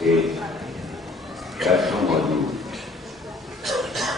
ایک ایسا موضوع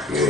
کہ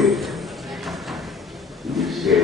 جس سے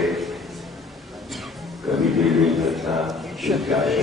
کبھی دل نہیں کرتا کہ کیا یہ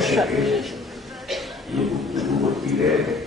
گفتگو ہوتی رہے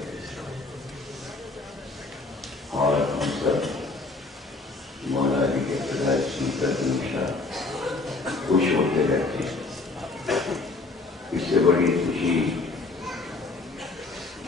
اور ہم سب مولا علی کے پیدائش سن کر ہمیشہ خوش ہوتے رہتے ہیں. اس سے بڑی خوشی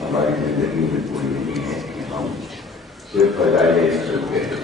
ہماری زندگی میں کوئی نہیں ہے کہ ہم صرف فضائل ہی سنتے ہیں.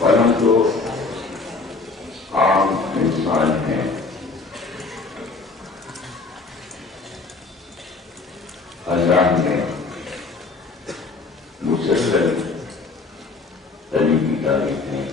اور ہم تو عام انسان ہیں. اللہ نے مسلسل علی کی تاریخیں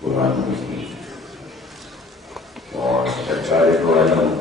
قرآن میں کی اور سرکار دو عالم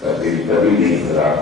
کا دل کبھی نہیں بھرا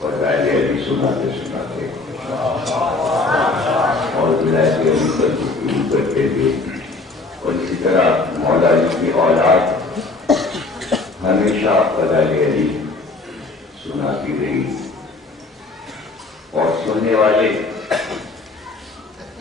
فضائل علی سناتے سناتے اور ولایت علی پر گفتگو کرتے تھے. اور اسی طرح مولا علی کی اولاد ہمیشہ فضائل علی سناتی رہی اور سننے والے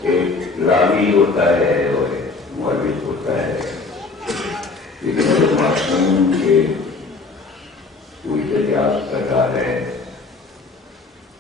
ایک راوی ہوتا ہے اور ایک مولوی ہوتا ہے. لیکن جو معصوم کے کوئی دریافت کر رہا ہے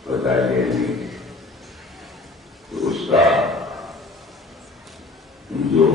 فضائل علی تو اس کا جو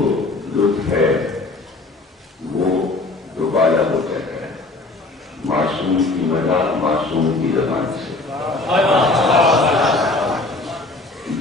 لطف ہے وہ دوبارہ ہو جاتا ہے. معصوم کی مزاح معصوم کی زبان سے.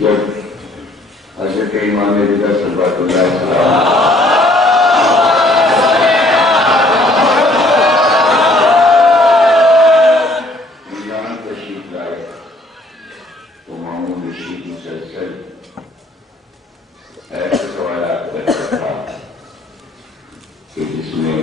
جب حضرت امام رضا صلوات اللہ علیہ وسلم ایران تشریف لائے تو مامون رشید مسلسل ایسے سوالات کرتا تھا کہ جس میں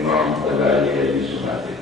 امام فضائل علی سناتے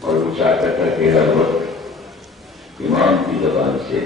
اور وہ چاہتا تھا کہ ہر وقت امام کی زبان سے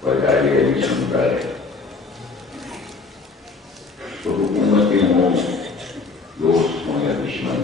فضائل علی سنتا ہے. تو حکومتیں ہوں دوست ہوں یا دشمن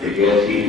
ایک ایسی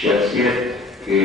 شخصیت کے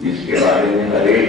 جس کے بارے میں ہر ایک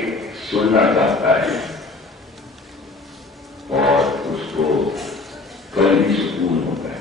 سننا چاہتا ہے اور اس کو کل بھی سکون ہوتا ہے.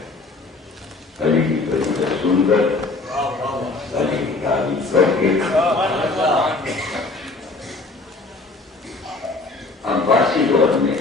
علی کی فضیلت سن کر علی کی تعریف کر کے. عباسی دور میں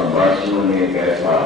عباسیوں نے ایک ایسا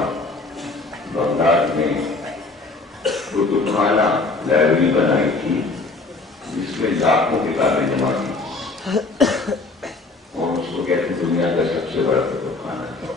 بغداد میں کتب خانہ لائبریری بنائی تھی جس میں لاکھوں کتابیں جمع کی اور اس کو کہتے ہیں دنیا کا سب سے بڑا کتب خانہ تھا.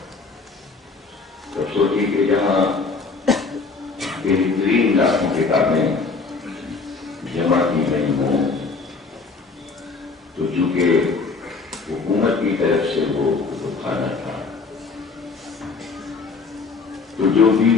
تب سوچی کہ جہاں بہترین لاکھوں کتابیں جمع کی گئی ہوں تو چونکہ حکومت کی طرف سے وہ کتب خانہ تھا تو جو بھی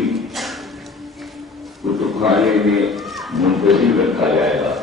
کتب خانے میں منتظم رکھا جائے گا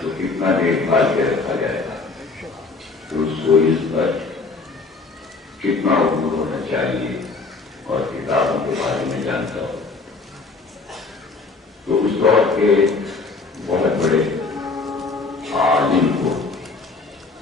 تو کتنا دیکھ بھال کے رکھا جائے گا تو اس کو اس پر کتنا عبور ہونا چاہیے اور کتابوں کے بارے میں جانتا ہو. تو اس دور کے بہت بڑے عالم کو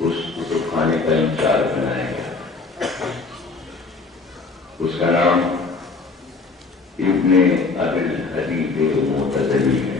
اس کتب خانے کا انچارج بنایا گیا. اس کا نام ابن ابی الحدید معتزلی ہے.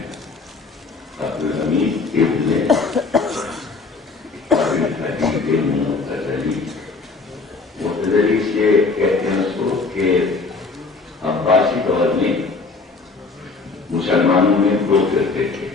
عبدالحمید ابن ابی الحدید معتزلی. معتزلی سے کہتے ہیں اس کو کہ عباسی دور میں مسلمانوں میں دو فرقے تھے.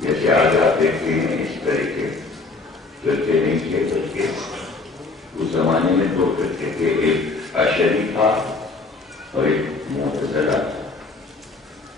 جیسے آج آپ دیکھتے ہیں اس طرح کے فرقے نہیں تھے بلکہ اس زمانے میں دو فرقے تھے. ایک اشعری تھا اور ایک معتزلہ تھا.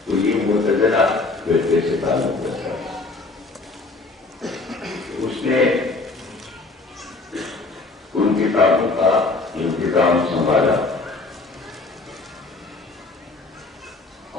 تو یہ معتزلہ فرقے سے تعلق رکھتا تھا. اس نے ان کتابوں کا انتظام سنبھالا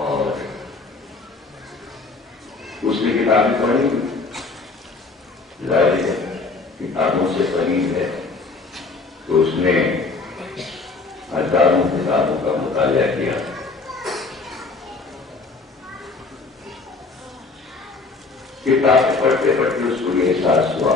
اور اس نے کتابیں پڑھی. ظاہر ہے کتابوں سے قریب ہے تو اس نے ہزاروں کتابوں کا مطالعہ کیا. کتاب پڑھتے پڑھتے اس کو یہ احساس ہوا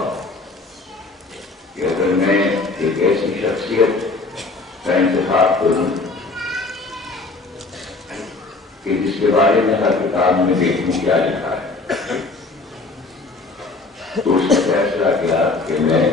کہ اگر میں ایک ایسی شخصیت کا انتخاب کروں کہ جس کے بارے میں ہر کتاب میں دیکھوں کیا لکھا ہے، تو اس نے فیصلہ کیا کہ میں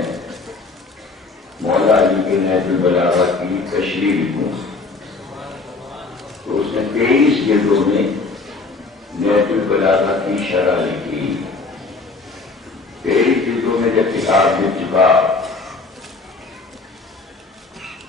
مولا علی کے نہج البلاغہ کی تشریح لکھوں. تو اس نے 23 جلدوں میں نہج البلاغہ کی شرح لکھی. 23 جلدوں میں جب کتاب لکھ چکا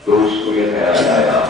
تو اس کو یہ خیال آیا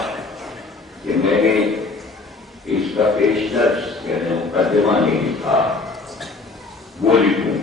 کہ میں نے اس کا پیش درس یعنی مقدمہ نہیں لکھا، وہ لکھوں.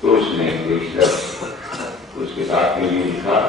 تو اس نے پیش درس اس کتاب کے لیے لکھا.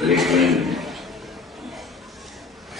لیکن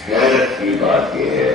حیرت کی بات یہ ہے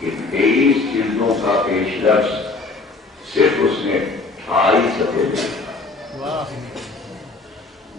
کہ 23 جلدوں کا پیش درس صرف اس نے 28 صفحے لکھا.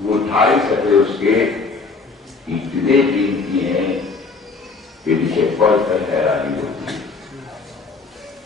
وہ 28 صفحے اس کے اتنے قیمتی ہیں کہ جسے پڑھ کر حیرانی ہوتی ہے.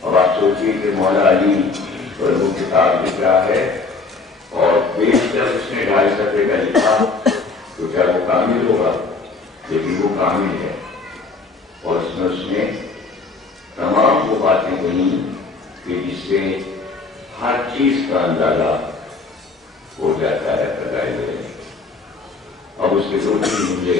اب آپ سوچیے کہ مولا علی پر وہ کتاب لکھ رہا ہے اور پیش درس اس نے 2.5 صفحے کا لکھا، تو کیا وہ کامل ہوگا؟ لیکن وہ کامل ہے. اور اس نے تمام وہ باتیں کہیں کہ جس سے ہر چیز کا اندازہ ہو جاتا ہے فضائل میں. اب اس کے 2-3 جملے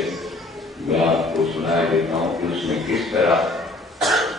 میں آپ کو سنا دیتا ہوں کہ اس نے کس طرح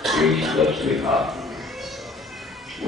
پیش درس لکھا.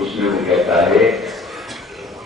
اس میں وہ کہتا ہے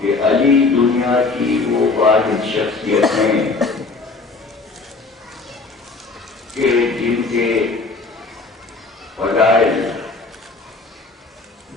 کہ علی دنیا کی وہ واحد شخصیت ہیں کہ جن کے فضائل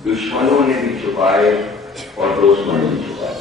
دشمنوں نے بھی چھپائے اور دوستوں نے بھی چھپائے.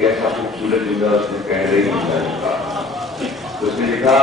کیسا خوبصورت جملہ اس نے پہلے ہی لکھا. اس نے لکھا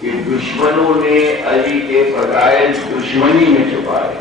کہ دشمنوں نے علی کے فضائل دشمنی میں چھپائے،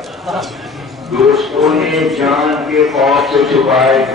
دوستوں نے جان کے خوف سے چھپائے.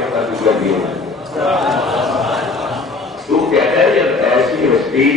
تو کہتا ہے جب ایسی ہستی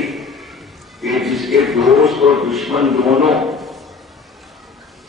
کہ جس کے دوست اور دشمن دونوں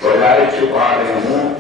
فضائل چھپا رہے ہوں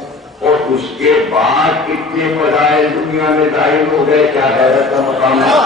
اور اس کے بعد کتنے فضائل دنیا میں ظاہر ہو گئے، کیا حیرت کا مقام ہے.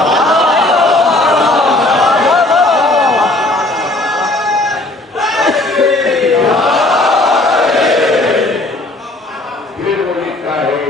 پھر وہ لکھتا ہے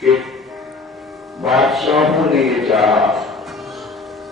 کہ بادشاہوں نے یہ چاہا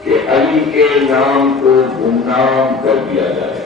کہ علی کے نام کو گمنام کر دیا جائے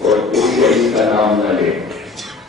اور کوئی علی کا نام نہ لے.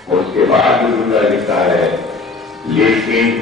اس کے بعد بھی جملہ لکھتا ہے لیکن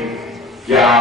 کیا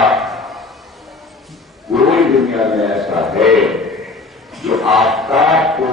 کوئی دنیا میں ایسا ہے جو آفتاب کو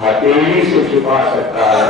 ہتھیلی سے چھپا سکتا ہے؟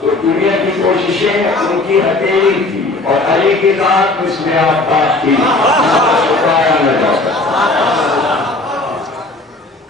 تو دنیا کی کوششیں ان کی ہتھیلی تھی اور علی کی ذات اس میں آفتاب تھی.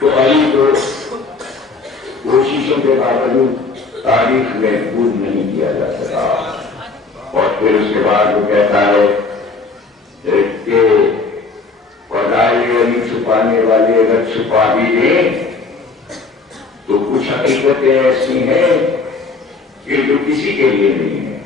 تو علی کو کوششوں کے باوجود تاریخ میں محفوظ نہیں کیا جا سکا. اور پھر اس کے بعد وہ کہتا ہے کہ فضائل علی چھپانے والے اگر چھپا بھی دیں تو کچھ حقیقتیں ایسی ہیں کہ جو کسی کے لیے نہیں ہے.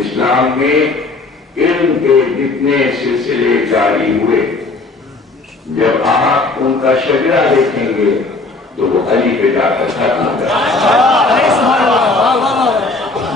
اسلام میں علم کے جتنے سلسلے جاری ہوئے جب آپ ان کا شجرہ دیکھیں گے تو وہ علی پہ جا کر ختم ہو جائے.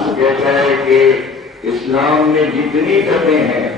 وہ کہتا ہے کہ اسلام میں جتنی کتیں ہیں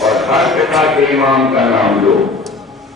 اور ہر فقہ کے امام کا نام لو،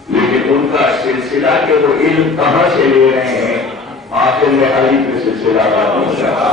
لیکن ان کا سلسلہ کہ وہ علم کہاں سے لے رہے ہیں آخر میں علی پہ سلسلہ ختم ہو جاتا.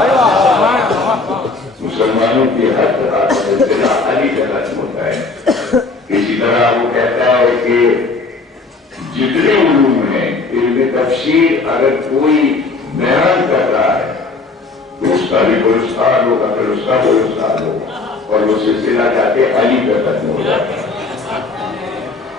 مسلمانوں کی ہر طرح کا سلسلہ علی پہ ختم ہوتا ہے. اسی طرح وہ کہتا ہے کہ جتنے علوم ہیں علم تفسیر اگر کوئی بیان کر رہا ہے تو اس کا بھی کوئی استاد ہوگا، پھر اس کا کوئی استاد ہوگا اور وہ سلسلہ جا کے علی پہ ختم ہو جاتا ہے.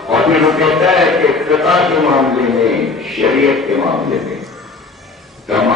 اور پھر وہ کہتا ہے کہ فقہ کے معاملے میں، شریعت کے معاملے میں تمام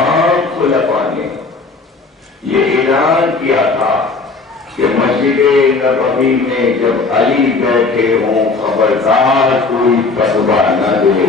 مسجد نبوی میں جب علی بیٹھے ہوں خبردار کوئی فتویٰ نہ دے.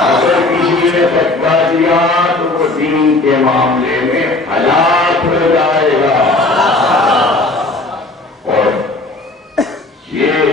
اگر کسی نے فتویٰ دیا تو وہ دین کے معاملے میں ہلاک ہو جائے گا. اور یہ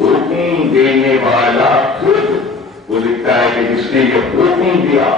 حکم دینے والا خود وہ لکھتا ہے کہ جس نے یہ حکم دیا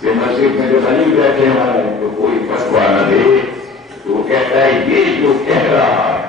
کہ مسجد میں جو علی بیٹھے ہوں تو کوئی فتویٰ نہ دے، تو وہ کہتا ہے یہ جو کہہ رہا ہے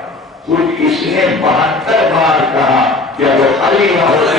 خود اس نے 72 بار کہا کہ اگر علی نہ ہوتے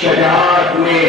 شجاعت میں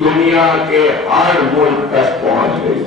دنیا کے ہر ملک تک پہنچ گئی.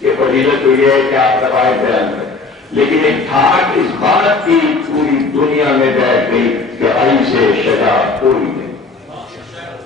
یہ فضیلت تو یہ ہے کہ آپ روایت بیان کریں، لیکن ایک دھاک اس بات کی پوری دنیا میں بیٹھ گئی کہ علی سے شجاعت کوئی نہیں.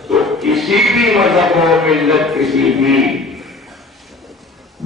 تو کسی بھی مذہب و ملت کسی بھی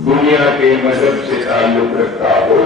دنیا کے مذہب سے تعلق رکھتا ہو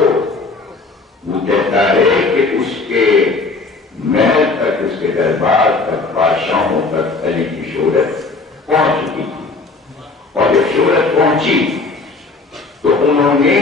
وہ کہتا ہے کہ اس کے محل تک، اس کے دربار تک، بادشاہوں تک علی کی شہرت پہنچ چکی تھی. اور جب شہرت پہنچی تو انہوں نے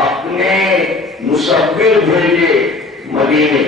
اپنے مصور بھیجے مدینے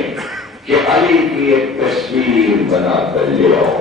کہ علی کی ایک تصویر بنا کر لے آؤ.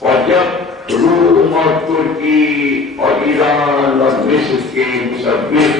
اور جب روم اور ترکی اور ایران اور مصر کے مصور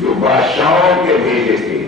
جو بادشاہوں کے بھیجے تھے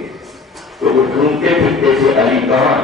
تو وہ ڈھونڈتے پھرتے تھے علی کہاں.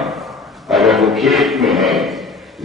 اگر وہ کھیت میں ہے،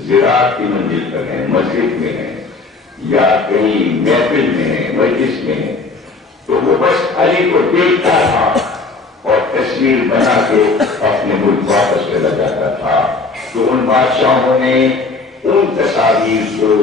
زراعت کی منزل پر ہے، مسجد میں ہے، یا کہیں محفل میں ہے، مجلس میں ہے، تو وہ بس علی کو دیکھتا تھا اور تصویر بنا کے اپنے ملک واپس چلا جاتا تھا. تو ان بادشاہوں نے ان تصاویر کو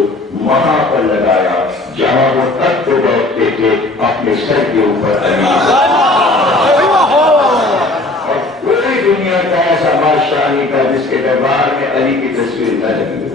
وہاں پر لگایا جہاں وہ تخت پہ بیٹھتے تھے اپنے سر کے اوپر علی. دنیا کا ایسا بادشاہ نہیں تھا جس کے دربار میں علی کی تصویر نہ لگی.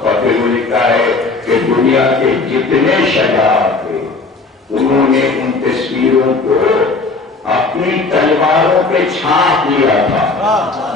اور پھر وہ لکھتا ہے کہ دنیا کے جتنے شجاع تھے انہوں نے ان تصویروں کو اپنی تلواروں پہ چھاپ لیا تھا.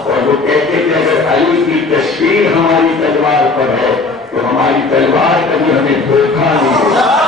اور وہ کہتے تھے اگر علی کی تصویر ہماری تلوار پر ہے تو ہماری تلوار کبھی ہمیں دھوکہ نہیں دے.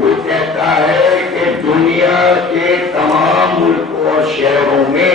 وہ کہتا ہے کہ دنیا کے تمام ملکوں اور شہروں میں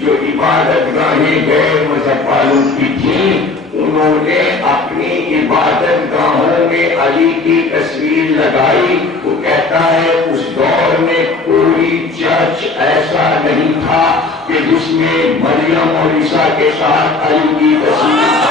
جو عبادت گاہیں غیر مذہب والوں کی تھیں انہوں نے اپنی عبادت گاہوں میں علی کی تصویر لگائی. وہ کہتا ہے اس دور میں کوئی چرچ ایسا نہیں تھا کہ جس میں مریم اور عیسیٰ کے ساتھ علی کی تصویر.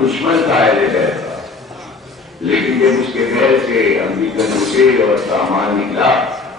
دشمن تھا لیکن جب اس کے گھر سے امریکن اسے اور سامان نکلا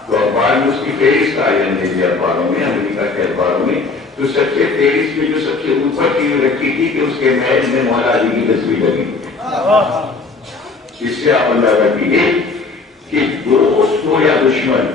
تو اخبار میں اس کی فہرست آئی انگریزی اخباروں میں، امریکہ کے اخباروں میں. تو سب سے فہرست میں جو سب سے اوپر کی رکھی تھی کہ اس کے محل میں مولا علی کی تصویر لگی. اس سے آپ اندازہ کیجیے کہ دوست ہو یا دشمن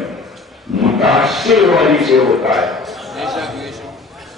متاثر والی سے ہوتا ہے.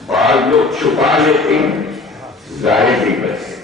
بعض لوگ چھپا لیتے ہیں، ظاہر نہیں کرتے.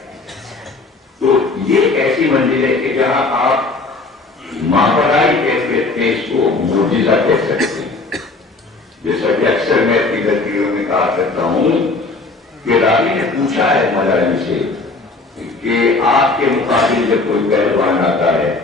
تو یہ ایسی منزل ہے کہ جہاں آپ ماورائی کیفیت میں اس کو معجزہ کہہ سکتے ہیں. جیسا کہ اکثر میں اپنی تقریروں میں کہا کرتا ہوں کہ راوی نے پوچھا ہے مولا علی سے کہ آپ کے مقابل جب کوئی پہلوان آتا ہے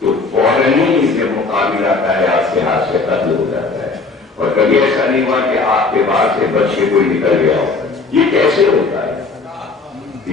تو فوراً ہی جب مقابل آتا ہے آپ کے ہاتھ سے قتل ہو جاتا ہے، اور کبھی ایسا نہیں ہوا کہ آپ کے بعد سے بچ کے کوئی نکل گیا ہو. یہ کیسے ہوتا ہے؟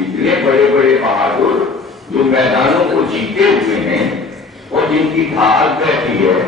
اتنے بڑے بڑے بہادر جو میدانوں کو جیتے ہوئے ہیں اور جن کی دھاک رہتی ہے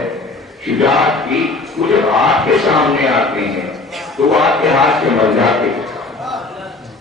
شجاعت کی، وہ جب آپ کے سامنے آتے ہیں تو وہ آپ کے ہاتھ سے مر جاتے ہیں.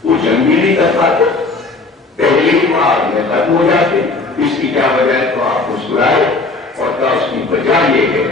وہ جنگ بھی نہیں کر پاتے، پہلے ہی وہ آگ میں ختم ہو جاتے. اس کی کیا وجہ ہے؟ تو آپ مسکرائے. اور کیا اس کی وجہ یہ ہے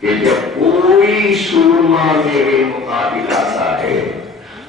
کہ جب کوئی سورما میرے مقابل آتا ہے،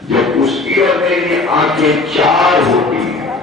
جب اس کی اور میری آنکھیں چار ہوتی ہیں،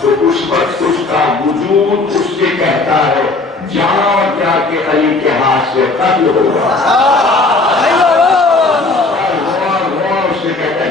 تو اس وقت اس کا وجود اس سے کہتا ہے جاؤ جا کے علی کے ہاتھ سے قتل ہوگا. اس سے کہتا ہے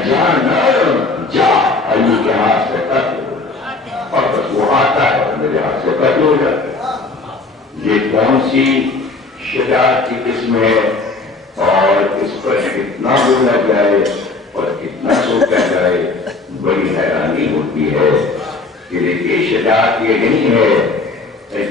جا علی کے ہاتھ سے قتل ہوگا. اور بس وہ آتا ہے اور میرے ہاتھ سے قتل ہو جاتا ہے. یہ کون سی شجاعت کی قسم ہے اور اس پر کتنا بولا جائے اور کتنا سوچا جائے، بڑی حیرانی ہوتی ہے. کہ دیکھیے شجاعت یہ نہیں ہے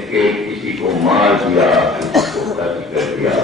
کہ کسی کو مار دیا، کسی کو قتل کر دیا.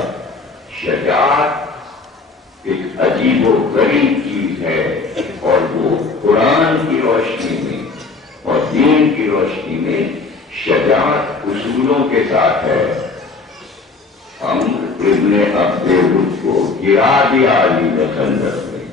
شجاعت ایک عجیب و غریب چیز ہے اور وہ قرآن کی روشنی میں اور دین کی روشنی میں شجاعت اصولوں کے ساتھ ہے. ہم ابن عبد الرد کو گرا دیا علی نے خندق میں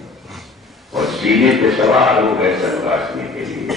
اور سینے پہ سوار ہو گئے سر کاٹنے کے لیے،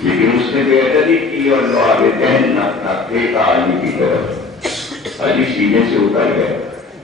لیکن اس نے بے ادبی کی اور لواب دہن اپنا پھینکا علی کی طرف. علی سینے سے اتر گئے.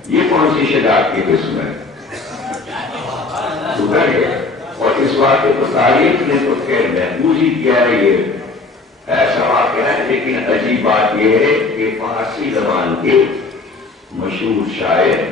یہ کون سی شجاعت کی قسم ہے؟ اتر گئے. اور اس واقعے کو تاریخ نے تو خیر محفوظ ہی کیا ہے. یہ ایسا واقعہ ہے، لیکن عجیب بات یہ ہے کہ فارسی زبان کے مشہور شاعر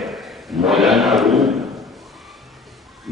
مولانا روم،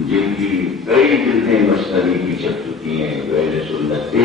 جن کی کئی جلدیں مثنوی کی چھپ چکی ہیں، اہل سنت تھے،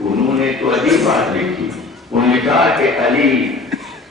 انہوں نے تو عجیب بات لکھی. انہوں نے کہا کہ علی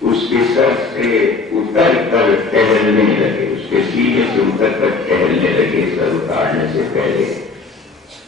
اس کے سر سے اتر کر ٹہلنے لگے، اس کے سینے سے اتر کر ٹہلنے لگے سر اتارنے سے پہلے.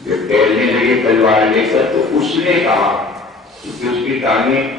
جب ٹہلنے لگے تلوار لے کر تو اس نے کہا، کیونکہ اس کی ٹانگیں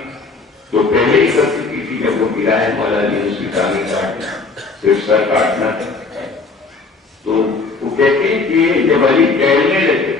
تو پہلے ہی کر چکی تھی، جب وہ گرا ہے مولا علی اس کی ٹانگیں کاٹنا، صرف سر کاٹنا تھا. تو وہ کہتے ہیں کہ جب علی ٹہلنے لگے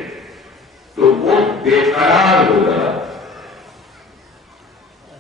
تو وہ بے قرار ہو گیا.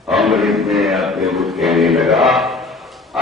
عمر ابن عبد الرد کہنے لگا،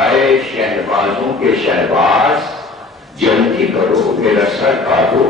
آئے شہبازوں کے شہباز جلدی کرو، میرا سر کاٹو،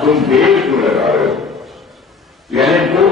تم دیر کیوں لگا رہے ہو؟ یعنی وہ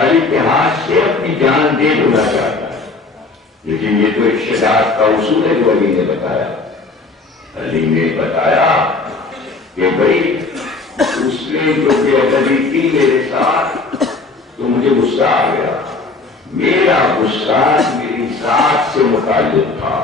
علی کے ہاتھ سے اپنی جان دے دینا چاہتا ہے. لیکن یہ تو ایک شجاعت کا اصول ہے جو علی نے بتایا. علی نے بتایا کہ بھائی اس نے جو بے ادبی کی میرے ساتھ تو مجھے غصہ آ گیا. میرا غصہ میری ذات سے متعلق تھا.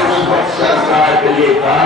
اس وقت سرکار کے لیے تھا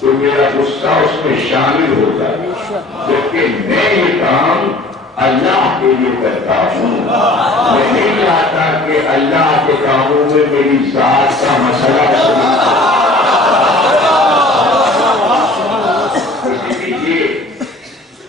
تو میرا غصہ اس میں شامل ہوتا، جبکہ میں یہ کام اللہ کے لیے کرتا ہوں. میں نہیں چاہتا کہ اللہ کے کاموں میں میری ذات کا مسئلہ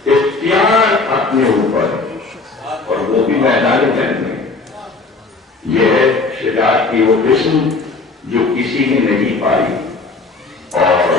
اختیار اپنے اوپر، اور وہ بھی میدان جنگ میں. یہ ہے شجاعت کی وہ قسم جو کسی نے نہیں پائی. اور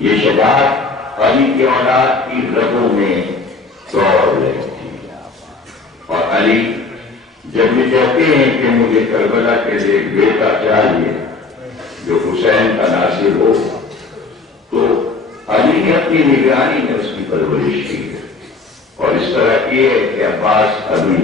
یہ شجاعت علی کی اولاد کی رگوں میں دوڑ رہی تھی. اور علی جب یہ کہتے ہیں کہ مجھے کربلا کے لیے بیٹا چاہیے جو حسین کا ناصر ہو، تو علی نے اپنی نگرانی میں اس کی پرورش کی. اور اس طرح کی ہے کہ عباس ابھی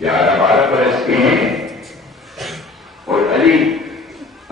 11-12 برس کے ہیں، اور علی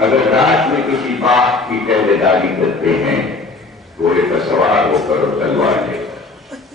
اگر رات میں کسی بات کی پہلے داری کرتے ہیں گھوڑے پر سوار ہو کر اور تلوار لے کر،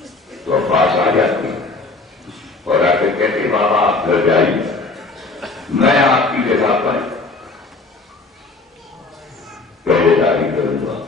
تو عباس آ جاتے ہیں اور آ کر کہتے بابا آپ گھر جائیے، میں آپ کی جگہ پر پہلے داری کروں گا.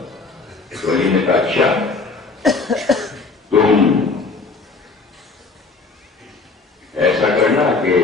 تو علی نے کہا اچھا تم ایسا کرنا کہ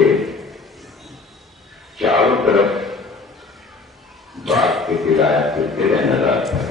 چاروں طرف باغ کے کرایہ پھرتے رہنا رات ہے،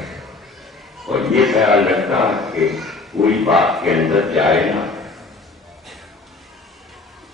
اور یہ خیال رکھنا کہ کوئی باغ کے اندر جائے نا.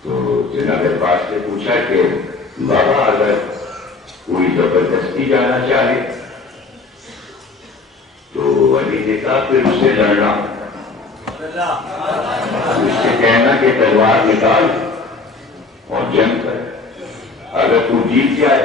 تو جناب عباس نے پوچھا کہ بابا اگر کوئی زبردستی جانا چاہے تو تو علی نے کہا پھر اس سے لڑنا، اس سے کہنا کہ تلوار نکال اور جنگ کر، اگر تو جیت جائے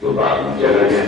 تو باغ میں چلا جائے،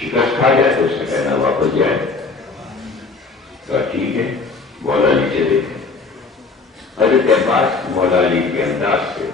شکست کھا جائے تو اس سے کہنا واپس جائے۔ کہا ٹھیک ہے، مولا علی چلے۔ حضرت عباس مولا علی کے انداز سے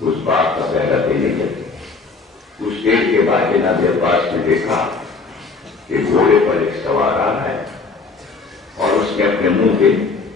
اس باغ کا پہرا دینے لگے۔ کچھ دیر کے بعد جناب عباس نے دیکھا کہ گھوڑے پر ایک سوار آ رہا ہے اور اس نے اپنے منہ کے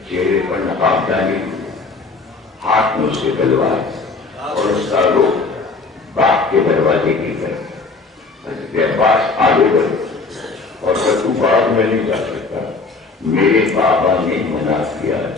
چہرے پر نقاب ڈالی، ہاتھ میں اس کے تلوار اور اس کا رخ باغ کے دروازے کی طرف۔ حضرت عباس آگے بڑھے اور تو باغ میں نہیں جا سکتا، میرے بابا نے منع کیا ہے۔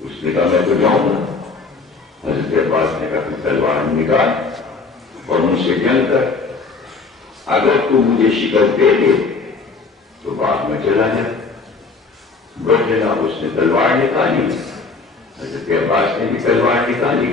اس نے کہا میں تو جاؤں گا۔ حضرت عباس نے کہا کہ تلوار نکال اور ان سے جنگ کر، اگر تو مجھے شکست دے دے تو باغ میں چلا جائے، ورنہ اس نے تلوار نکالی۔ حضرت عباس نے بھی تلوار نکالی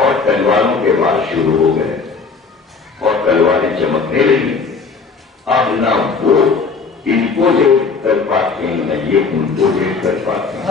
اور تلواروں کے وار شروع ہو گئے اور تلواریں چمکنے لگی۔ اب نہ وہ ان کو دیکھ کر پاتے ہیں نہ یہ ان کو دیکھ کر پاتے ہیں۔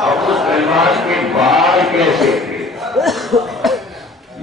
اب اس تلوار کے وار کیسے تھے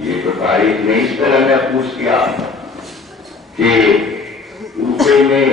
یہ تو تاریخ نے اس طرح محفوظ کیا کہ کوفے میں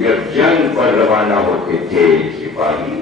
جب جنگ پر روانہ ہوتے تھے سپاہی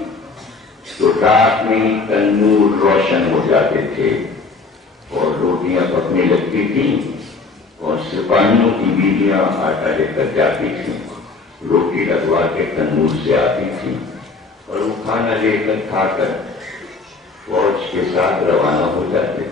تو رات میں تنور روشن ہو جاتے تھے اور روٹیاں پکنے لگتی تھیں اور سپاہیوں کی بیویاں آٹا لے کر جاتی تھیں، روٹی لگوا کے تنور سے آتی تھیں اور وہ کھانا لے کر کھا کر فوج کے ساتھ روانہ ہو جاتے تھے۔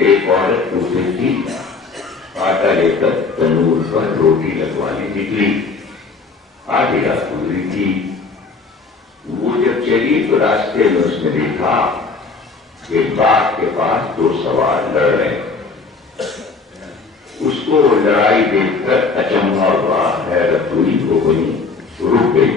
ایک عورت دوسری تھی، آٹا لے کر تنور پر روٹی لگوانے نکلی، آدھی رات گزری تھی۔ وہ جب چلی تو راستے میں اس نے دیکھا کہ باغ کے پاس دو سوار لڑ رہے ہیں۔ اس کو لڑائی دیکھ کر اچنبھا ہوا، حیرت ہوئی، وہ وہیں رک گئی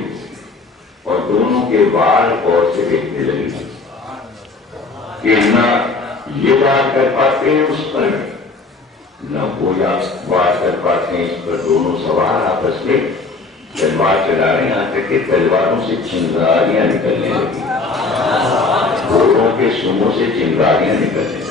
اور دونوں کے وار غور سے دیکھنے لگی کہ نہ یہ وار کر پاتے ہیں اس پر نہ وہ وار کر پاتے ہیں اس پر۔ دونوں سوار آپس میں تلوار چلا رہے ہیں، یہاں تک کہ تلواروں سے چنگاریاں نکلنے لگی، گھوڑوں کے سونگوں سے چنگاریاں نکلنے لگی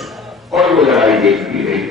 اور وہ لڑائی دیکھتی رہی۔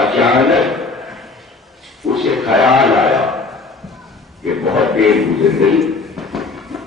اچانک اسے خیال آیا کہ بہت دیر گزر گئی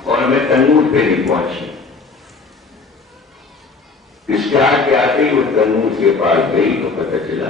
اور میں تنور پہ نہیں پہنچی۔ اس کے آگے آتے ہی وہ تنور کے پاس گئی تو پتہ چلا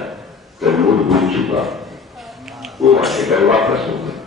تنور بھول چکا، وہ وہاں سے گھر واپس ہو گئی۔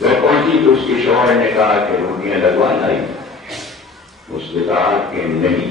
جب پہنچی تو اس کے شوہر نے کہا کہ روٹیاں لگوا لائی، اس نے کہا کہ نہیں،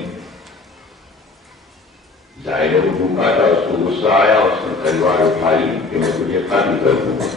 ظاہر ہے وہ بھوکا تھا، اس کو غصہ آیا، اس نے تلوار اٹھا لی کہ میں تجھے قتل کر دوں گا۔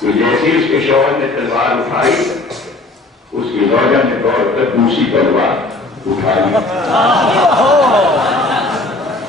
تو جیسے اس کے شوہر نے تلوار اٹھائی اس کی زوجہ نے دوڑ کر دوسری تلوار اٹھا لی۔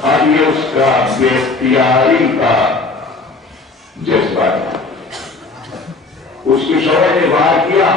اب یہ اس کا بے اختیاری کا جذبہ تھا، اس کے شوہر نے وار کیا،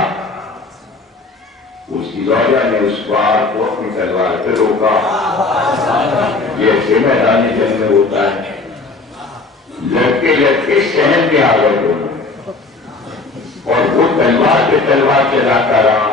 اس کی زوجہ نے اس وار کو اپنی تلوار پہ روکا، جیسے میدان جنگ میں ہوتا ہے۔ لڑکے لڑکے شہر میں آ گئے دونوں اور وہ تلوار پہ تلوار چلاتا رہا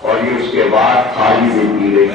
اور یہ اس کے بعد خالی دیتی رہی،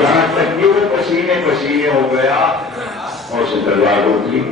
یہاں تک کہ وہ پسینے پسینے ہو گیا اور اسے تلوار روک لی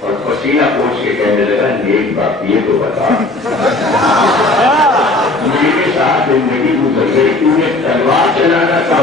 اور پسینہ پوچھ کے کہنے لگا نیک بات یہ تو بتا، میرے ساتھ زندگی گزر گئی، تو نے تلوار چلانا تھا۔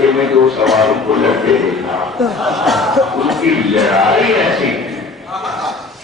راستے میں دو سواروں کو لڑتے دیکھا، ان کی لڑائی ایسی تھی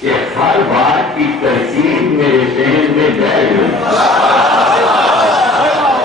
کہ ہر بات کی ترتیب میرے ذہن میں بیٹھ گئی،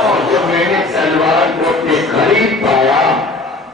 اور جب میں نے تلوار کو اپنے قریب پایا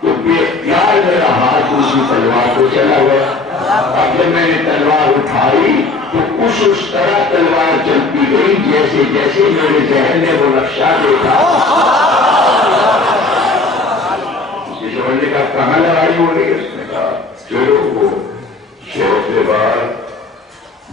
تو بے اختیار میرا ہاتھ اسی تلوار کو چلا گیا۔ اب جب میں نے تلوار اٹھائی تو اس طرح تلوار چلتی گئی جیسے جیسے میرے ذہن نے وہ نقشہ دیکھا۔ اسی سمجھنے کا کہاں لڑائی ہو رہی ہے؟ اس نے کہا چلو وہ شہر سے باہر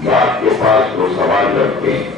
باپ کے پاس وہ سوار لڑکے ہیں،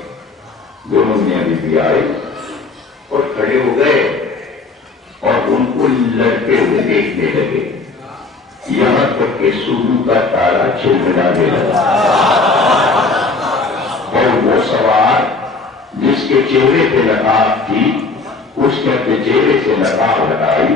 دونوں میاں بیوی آئے اور کھڑے ہو گئے اور ان کو لڑتے ہوئے دیکھنے لگے، یہاں تک کہ سودو کا تارا چھلملانے لگا، اور وہ سوار جس کے چہرے پہ نقاب تھی اس نے اپنے چہرے سے نقاب ہٹائی،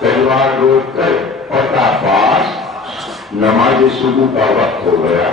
تلوار روک کر اور عباس نماز صبح کا وقت ہو گیا،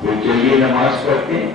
تو چلیے نماز پڑھتے ہیں۔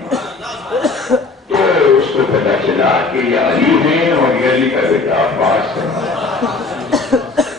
تو اس کو پتا چلا کہ یہ علی ہیں اور یہ علی کا بیٹا عباس ہے،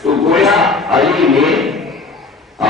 تو گویا علی نے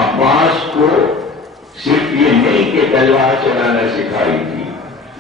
عباس کو صرف یہ نہیں کہ تلوار چلانا سکھائی تھی،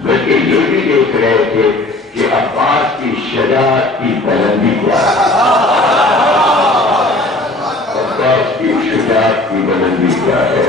بلکہ یہ بھی دیکھ رہے تھے کہ عباس کی شجاعت کی بلندی کیا ہے، عباس کی شجاعت کی بلندی کیا ہے،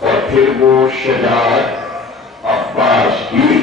اور پھر وہ شجاعت عباس کی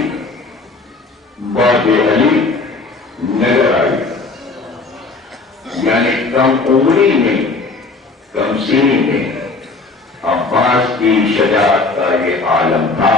بعد علی نظر آئی، یعنی کم عمری میں کم سنی میں عباس کی شجاعت کا یہ عالم تھا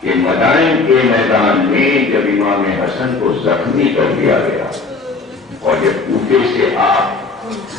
کہ مدائن کے میدان میں جب امام حسن کو زخمی کر دیا گیا اور جب کوفے سے آپ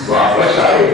واپس آئے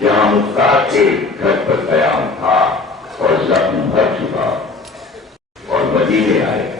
جہاں مختار کے گھر پر قیام تھا اور زخم بھر چکا اور مدینے آئے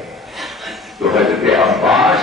تو حضرت عباس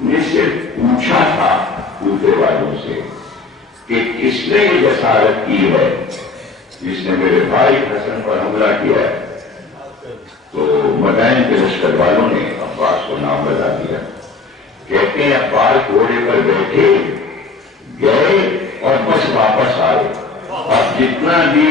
نے صرف پوچھا تھا کوفے والوں سے کہ کس نے یہ جسارت کی ہے جس نے میرے بھائی حسن پر حملہ کیا ہے، تو مدائن کے لشکر والوں نے عباس کو نام بتا دیا، کہتے ہیں عباس گھوڑے پر بیٹھے گئے اور بس واپس آئے، اب جتنا بھی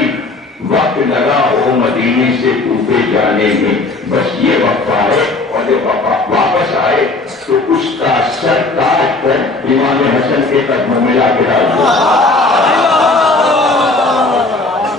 وقت لگا ہو مدینے سے کوفے جانے میں بس یہ وقفہ ہے، اور جب واپس آئے تو اس کا سر کاٹ کر امام حسن کے قدموں میں لا کے ڈال دیا۔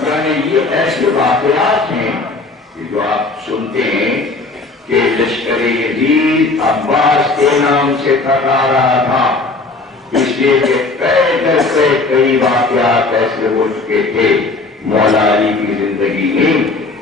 یعنی یہ ایسے واقعات ہیں کہ جو آپ سنتے ہیں کہ لشکر یزید عباس کے نام سے تھکا رہا تھا، اس لیے کہ پیدل سے کئی واقعات ایسے ہو چکے تھے مولا علی کی زندگی میں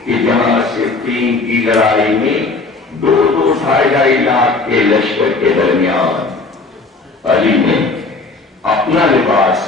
کہ جہاں صفین کی لڑائی میں 2-2 لاکھ کے لشکر کے درمیان علی نے اپنا لباس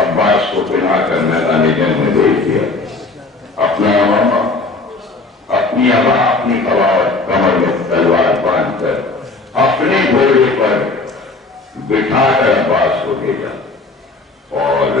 عباس کو پہنا کر میدان جنگ میں بھیج دیا، اپنا امامہ اپنی ابا اپنی کمر میں تلوار باندھ کر اپنے گھوڑے پر بٹھا کر عباس کو بھیجا، اور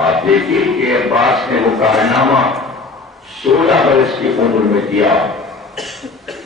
آپ دیکھیے کہ عباس نے وہ کارنامہ 16 برس کی عمر میں کیا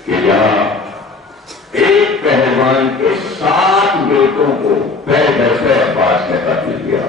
کہ جہاں ایک پہلوان کے 7 بیٹوں کو پیدل سے عباس نے قتل کیا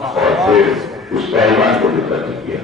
اور پھر اس پہلوان کو بھی قتل کیا،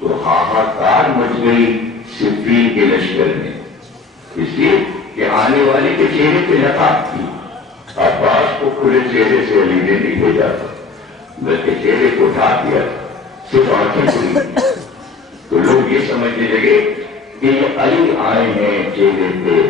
تو ہاہاکار مچ گئی صفین کے لشکر میں، اس لیے کہ آنے والے کے چہرے پہ نقاب تھی، عباس کو کھلے چہرے سے علی نے نہیں بھیجا تھا بلکہ چہرے کو ڈھانپ دیا، صرف آنکھیں کھلی تھی، تو لوگ یہ سمجھنے لگے کہ یہ علی آئے ہیں چہرے پہ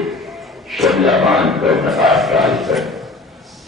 شبلہ باندھ کر نقاب ڈال کر،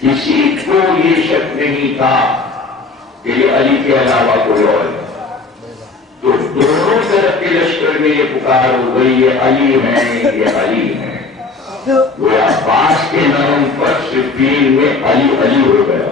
کسی کو یہ شک نہیں تھا کہ یہ علی کے علاوہ کوئی اور ہے، تو دونوں طرف کے لشکر میں یہ پکار ہو گئی یہ علی ہیں یہ علی ہیں، وہ عباس کے نام پر صفین میں علی علی ہو گیا،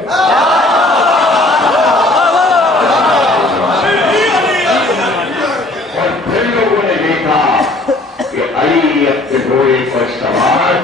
گھوڑے پر سوار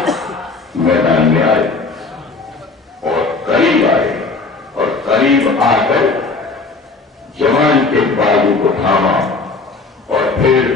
میدان میں آئے اور قریب آئے اور قریب آ کر جوان کے بازو کو تھاما اور پھر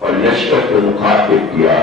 اور لشکر کو مخاطب کیا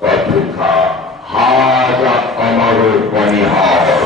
اور پھر کہا ھذا قمر بنی ہاشم،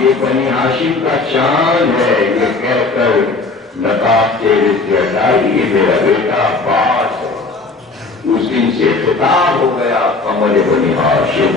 یہ بنی ہاشم کا چاند ہے، یہ کہہ کر نقاب چہرے سے ہٹائی، یہ میرا بیٹا عباس ہے۔ اس دن سے خطاب ہو گیا قمر بنی ہاشم،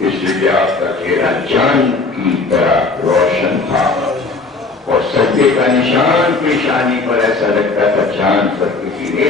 اس لیے آپ کا چہرہ چاند کی طرح روشن تھا اور سجدے کا نشان پیشانی پر ایسا لگتا تھا چاند پر کسی نے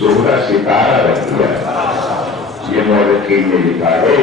زہرہ ستارہ رکھ دیا۔ یہ مورخین نے لکھا ہے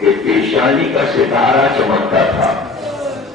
کہ پیشانی کا ستارہ چمکتا تھا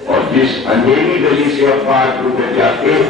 اور جس اندھیری گلی سے عباس گزر جاتے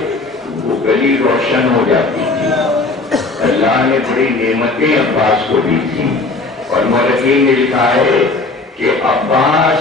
وہ گلی روشن ہو جاتی تھی۔ اللہ نے بڑی نعمتیں عباس کو دی تھی اور مورخین نے لکھا ہے کہ عباس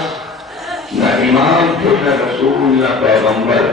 نہ امام تھے، نہ رسول، نہ پیغمبر،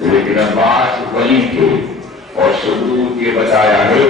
لیکن عباس ولی تھے اور ثبوت یہ بتایا ہے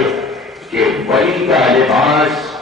کہ ولی کا لباس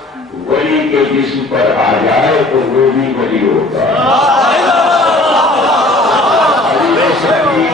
ولی کے جسم پر آ جائے تو وہ بھی ولی ہوتا ہے۔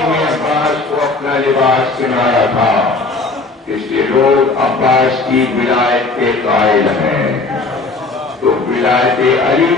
میں عباس کو اپنا لباس پہنایا تھا، اس لیے لوگ عباس کی ولایت کے قائل ہیں۔ تو ولایت علی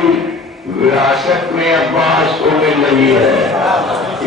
وراثت میں عباس کو مل رہی ہے،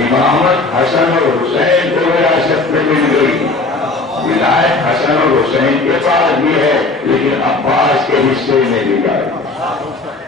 امامت حسن اور حسین کو وراثت میں مل گئی، ولایت حسن اور حسین کے پاس بھی ہے لیکن عباس کے حصے میں بھی آئی،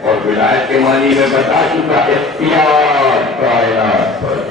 اور ولایت کے معنی میں بتا چکا اختیار کائنات پر،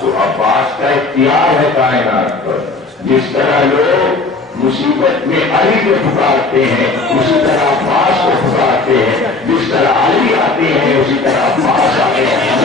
تو عباس کا اختیار ہے کائنات پر۔ جس طرح لوگ مصیبت میں علی کو پکارتے ہیں اسی طرح عباس کو پکارتے ہیں، جس طرح علی آتے ہیں اسی طرح عباس آتے ہیں۔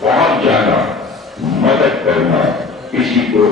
پہنچ جانا، مدد کرنا، اسی کو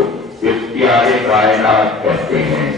اختیار کائنات کہتے ہیں۔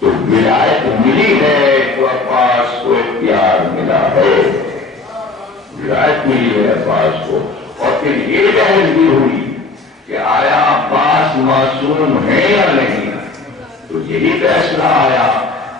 تو ولایت ملی ہے تو عباس کو اختیار ملا ہے، ولایت ملی ہے عباس کو۔ اور پھر یہ بحث بھی ہوئی کہ آیا عباس معصوم ہے یا نہیں، تو یہی فیصلہ آیا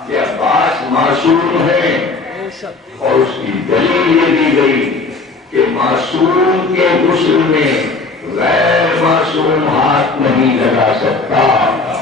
کہ عباس معصوم ہے، اور اس کی دلیل یہ دی گئی کہ معصوم کے غسل میں غیر معصوم ہاتھ نہیں لگا سکتا۔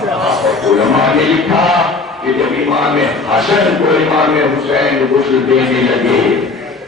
اور علماء نے لکھا کہ جب امام حسن کو امام حسین غسل دینے لگے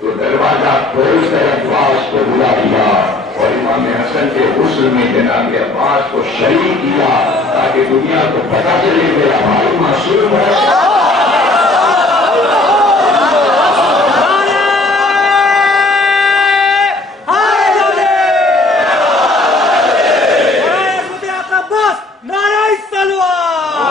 تو دروازہ کھول کر عباس کو بلا لیا اور امام حسن کے غسل میں جناب عباس کو شریک کیا تاکہ دنیا کو پتہ چلے میرا بھائی معصوم ہے۔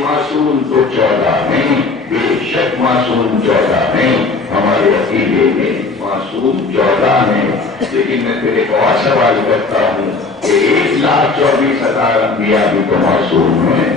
معصوم تو 14 نہیں، بے شک معصوم 14 نہیں، ہمارے عقیدے میں معصوم 14 ہیں، لیکن میں پھر ایک اور سوال کرتا ہوں کہ 1,24,000 انبیاء بھی تو معصوم ہیں،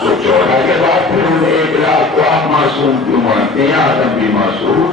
تو 14 کے بعد پھر 1,00,000 کو آپ معصوم کیوں مانتے ہیں؟ آدم بھی معصوم،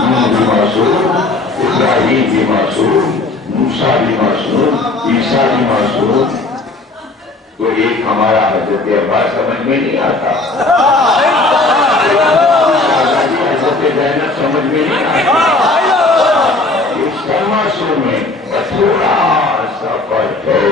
نوح بھی معصوم، ابراہیم بھی معصوم، موسیٰ بھی معصوم، عیسیٰ بھی معصوم، تو ایک ہمارا حضرت عباس سمجھ میں نہیں آتا، حضرت زینب سمجھ میں نہیں آتا، اس معصوم میں تھوڑا سا فرق ہے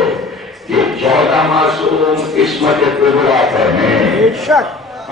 کہ 14 معصوم عصمت کبریٰ پر ہیں،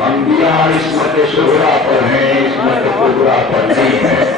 انبیاء عصمت صغریٰ پر ہیں، عصمت کبریٰ پر نہیں ہے۔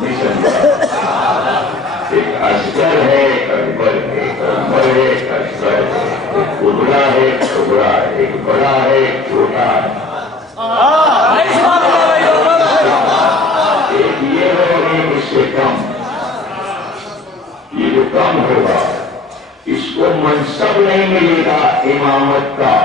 نہیں سمجھا؟ ایک اصغر ہے، ایک اکبر ہے، ایک اکبر ہے، ایک اصغر ہے، ایک کبریٰ ہے، ایک صغریٰ ہے، ایک بڑا ہے، ایک چھوٹا ہے، ایک یہ ہے اور ایک اس سے کم۔ یہ جو کم ہوگا اس کو منصب نہیں ملے گا امامت کا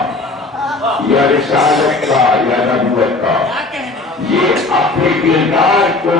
یا رسالت کا یا نبوت کا، یہ اپنے کردار کو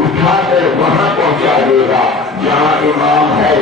اٹھا کر وہاں پہنچا دے گا جہاں امام ہے۔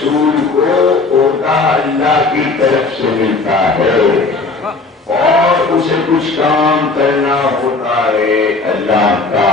رسول کو عہدہ اللہ کی طرف سے ملتا ہے اور اسے کچھ کام کرنا ہوتا ہے اللہ کا.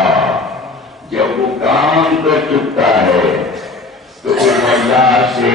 جب وہ کام کر چکتا ہے تو وہ اللہ سے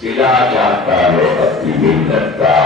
صلہ چاہتا ہے اپنی محنت کا.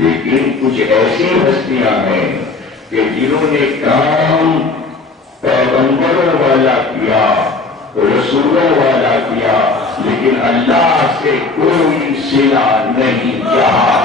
لیکن کچھ ایسی ہستیاں ہیں کہ جنہوں نے کام پیغمبروں والا کیا، رسولوں والا کیا، لیکن اللہ سے کوئی صلہ نہیں چاہا.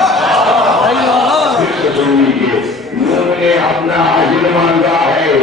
پھر سے سن لیجیے، نوح نے اپنا اجر مانگا ہے،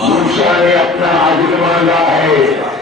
موسیٰ نے اپنا اجر مانگا ہے،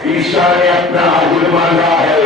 عیسیٰ نے اپنا اجر مانگا ہے،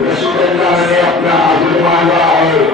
رسول اللہ نے اپنا اجر مانگا ہے.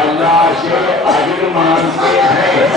اللہ سے اجر مانگتے ہیں،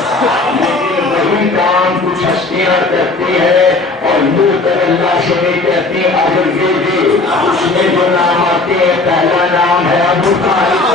لیکن وہی کام کچھ ہستیاں کرتی ہے اور منہ کر اللہ سے نہیں کہتی اجر دے دے. اس میں جو نام آتے ہیں، پہلا نام ہے ابو طالب.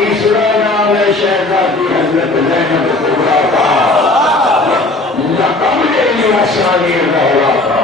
تیسرا نام ہے شہزادی حضرت زینب کبریٰ کا. لقب لے لیا ثانی زہرا کا،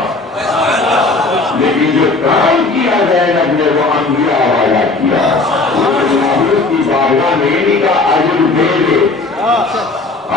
لیکن جو کام کیا زینب نے وہ انبیاء والا کیا. محبوب کی بارگاہ میں نہیں کہا اجر دے دے.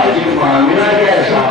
اجر مانگنا کیسا؟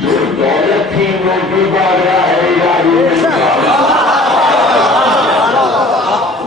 جو دولت تھی وہ بھی بارگاہ ہے الہی میں،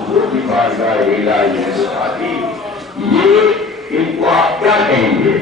وہ بھی بارگاہ الہی میں دکھاتی. یہ ان کو آپ کیا کہیں گے؟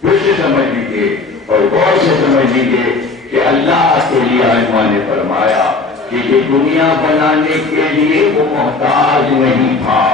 پھر سے سمجھ لیجیے اور غور سے سمجھ لیجیے کہ اللہ کے لیے عنوان نے فرمایا کہ یہ دنیا بنانے کے لیے وہ محتاج نہیں تھا.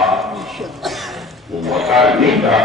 وہ محتاج نہیں تھا،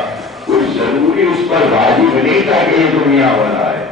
کوئی ضروری اس پر واجب نہیں تھا کہ یہ دنیا بنائے.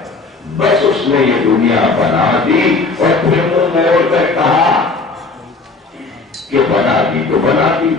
بس اس نے یہ دنیا بنا دی اور پھر منہ موڑ کر کہا کہ بنا دی تو بنا دی.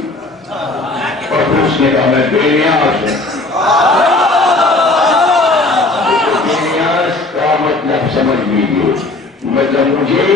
اور پھر اس نے کہا میں بے نیاز ہوں. بے نیاز کا مطلب سمجھ لیجیے، مطلب مجھے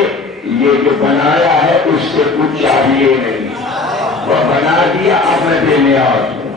یہ جو بنایا ہے اس سے کچھ چاہیے نہیں، وہ بنا دیا اب میں بے نیاز ہوں.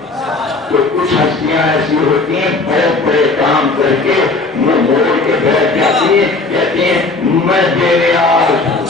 تو کچھ ہستیاں ایسی ہوتی ہیں بڑے بڑے کام کر کے منہ موڑ کے بیٹھ جاتی ہیں، کہتی ہیں میں بے نیاز ہوں.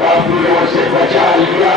کافروں سے بچا لیا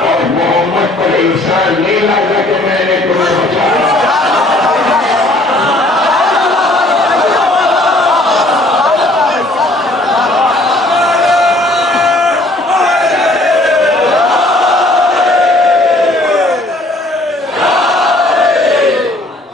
اور محمد پر انسان نہیں لگا کہ میں نے تمہیں بچایا.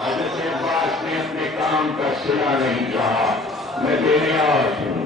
حضرت عباس نے اپنے کام کا صلہ نہیں چاہا، میں بے نیاز ہوں.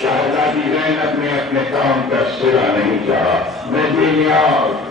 شہزادی زینب نے اپنے کام کا صلہ نہیں چاہا، میں بے نیاز.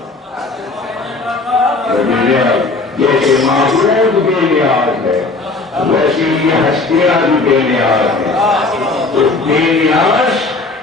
جیسے معبود بے نیاز ہے ویسے یہ ہستیاں بھی بے نیاز ہیں. تو بے نیاز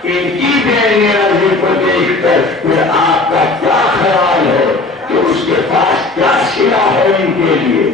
ان کی بے نیازی کو دیکھ کر پھر آپ کا کیا خیال ہے کہ اس کے پاس کیا صلہ ہے ان کے لیے؟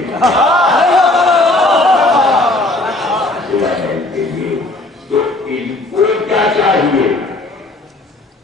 تو ان کو کیا چاہیے؟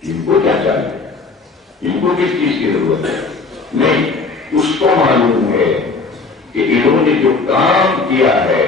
ان کو کیا چاہیے؟ ان کو کس چیز کی ضرورت ہے؟ نہیں، اس کو معلوم ہے کہ انہوں نے جو کام کیا ہے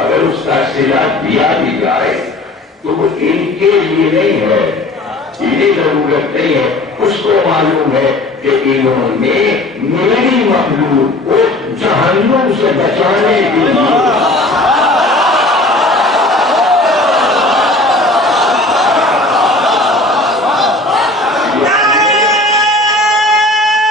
اگر اس کا صلہ دیا بھی جائے تو وہ ان کے لیے نہیں ہے، انہیں ضرورت نہیں ہے. اس کو معلوم ہے کہ انہوں نے میری مخلوق کو جہنم سے بچانے کے لیے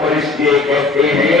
پر اس لیے کہتے ہیں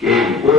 کہ وہ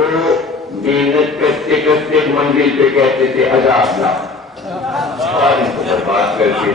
محنت کرتے کرتے منزل پہ کہتے تھے عذاب لا. اور ان کو برباد کر کے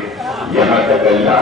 یہاں تک اللہ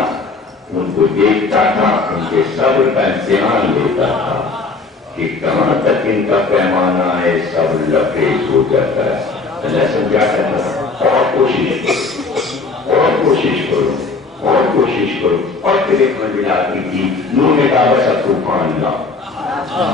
ان کو دیکھتا تھا، ان کے صبر کا امتحان لیتا تھا کہ کہاں تک ان کا پیمانہ ہے، سب لبریز ہو جاتا ہے۔ اللہ سمجھا کرتا تھا اور کوشش کرو، اور کوشش کرو، اور کوشش کرو، اور پھر ایک منزل آتی تھی، نوح نے کہا بس اب طوفان لا،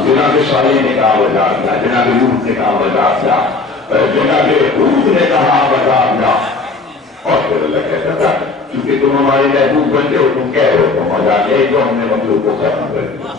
جناب صالح نے کہا عذاب لا، جناب لوط نے کہا عذاب لا، جناب ہود نے کہا عذاب لا، اور پھر اللہ کہتا تھا کیونکہ تم ہمارے محبوب بنتے ہو، تم کہہ رہے ہو تم عذاب لے جو ہم نے مخلوق کو ختم کر دیا۔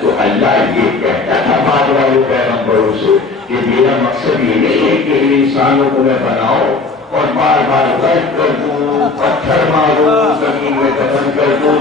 تو اللہ یہ کہتا تھا بعد والے پیغمبروں سے کہ میرا مقصد یہ نہیں ہے کہ انسانوں کو میں بناؤ اور بار بار غرق کر دوں، پتھر ماروں، زمین میں دفن کر دوں،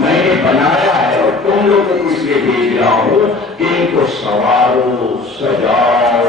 میں نے بنایا ہے اور تم لوگوں کو اس لیے بھیج رہا ہوں کہ ان کو سنوارو، سجاؤ۔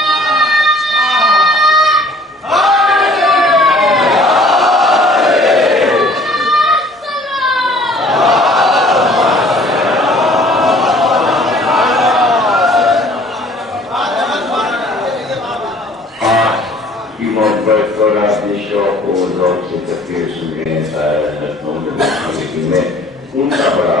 ان کا بڑا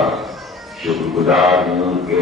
شکر گزار ہوں کہ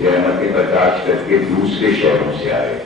رحمتیں برداشت کر کے دوسرے شہروں سے آئے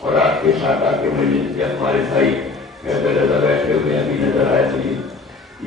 اور آپ کے ساتھ آ کے مجلس کے ہمارے بھائی بیٹھے ہوئے ابھی نظر آئے مجھے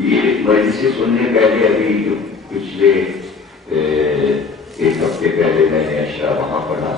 یہ مجلس سے سننے پہلے ابھی جو پچھلے ایک ہفتے پہلے میں نے اشرا وہاں پڑھا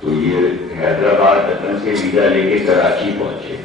تو یہ حیدرآباد وطن سے ویزا لے کے کراچی پہنچے،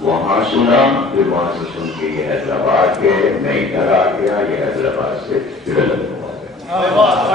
وہاں سنا، پھر وہاں سے سن کے یہ حیدرآباد گئے، میں ادھر آ گیا، یہ حیدرآباد سے پھر لکھنؤ آ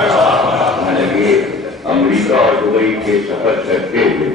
گیا۔ میں نے یہ امریکہ اور دبئی کے سفر کرتے ہوئے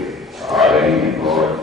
آ رہے ہیں اور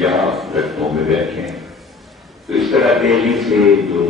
یہاں لکھنؤ میں بیٹھے ہیں۔ تو اس طرح دہلی سے جو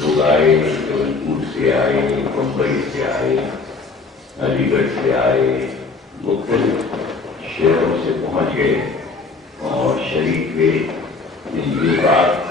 لوگ آئے، جبلپور سے آئے، ممبئی سے آئے، علی گڑھ سے آئے، مختلف شہروں سے پہنچ گئے اور شریک ہوئے۔ یہ بات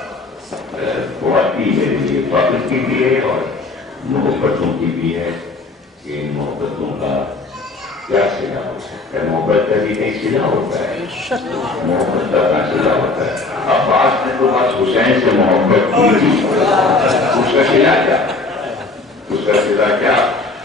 بہت ہی میرے لیے فخر کی بھی ہے اور محبتوں کی بھی ہے کہ ان محبتوں کا کیا صلہ ہو سکتا ہے۔ محبت کا بھی نہیں صلہ ہوتا ہے، محبت کا کیا صلہ ہوتا ہے۔ عباس نے تو بس حسین سے محبت کی تھی، اس کا صلہ کیا، اس کا صلہ کیا؟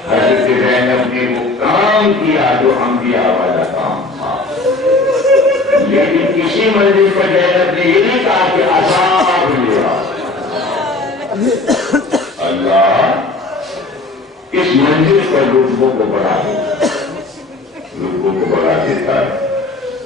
حضرت زینب نے وہ کام کیا جو انبیاء والا کام تھا، لیکن کسی منزل پر زینب نے یہ نہیں کہا کہ عذاب لیا۔ اللہ اس منزل پر رتبوں کو بڑھا دیتا، رتبوں کو بڑھا دیتا ہے۔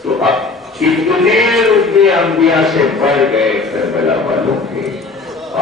تو اب کتنے رتبے انبیاء سے بڑھ گئے کربلا والوں کے،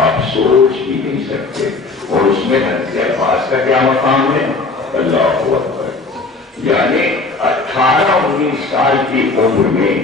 آپ سوچ بھی نہیں سکتے۔ اور اس میں حضرت عباس کا کیا مقام ہے؟ اللہ اکبر، یعنی 18-19 سال کی عمر میں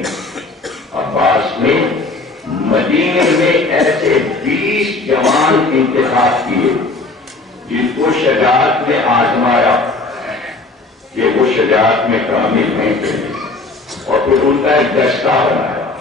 عباس نے مدینے میں ایسے 20 جوان انتخاب کیے جن کو شجاعت میں آزمایا کہ وہ شجاعت میں کامل نہیں تھے، اور پھر ان کا ایک دستہ بنایا،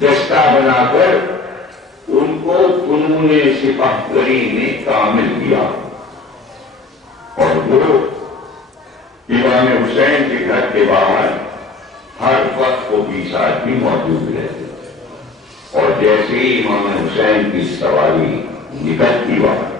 دستہ بنا کر ان کو فنون سپاہی میں کامل کیا، اور وہ امام حسین کے گھر کے باہر ہر وقت کو 20 آدمی موجود رہتے، اور جیسے ہی امام حسین کی سواری نکلتی وہاں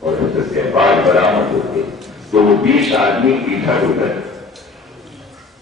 اور حضرت عباس برآمد ہوتے تو وہ 20 آدمی ادھر ادھر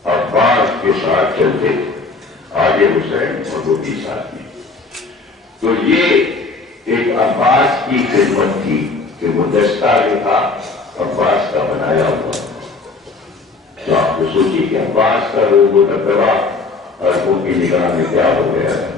عباس کے ساتھ چلتے تھے، آگے حسین اور وہ 20 آدمی۔ تو یہ ایک عباس کی خدمت تھی کہ وہ دستہ تھا عباس کا بنایا ہوا۔ تو آپ کو سوچیے کہ عباس کا وہ دبدبہ عربوں کی نگاہ میں کیا ہو گیا ہے۔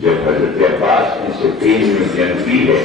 جب حضرت عباس نے صفین میں جنگ کی ہے،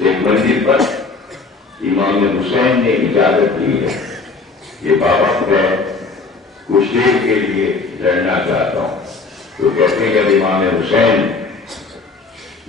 ایک منزل پر امام حسین نے اجازت دی ہے کہ بابا میں کچھ دیر کے لیے لڑنا چاہتا ہوں۔ تو کہتے ہیں جب امام حسین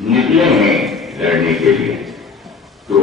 نکلے ہیں لڑنے کے لیے تو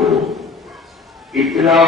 اتنا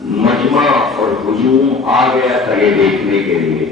مجمع اور ہجوم آ گیا تھا یہ دیکھنے کے لیے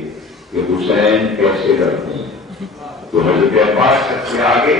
کہ حسین کیسے لڑتے ہیں. تو حضرت عباس سب سے آگے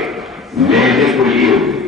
میزے کو لیے ہوئے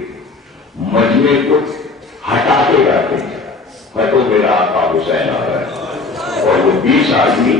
مجمع کو ہٹاتے جاتے ہیں. ہٹو میرا آقا حسین آ رہا ہے. اور وہ 20 آدمی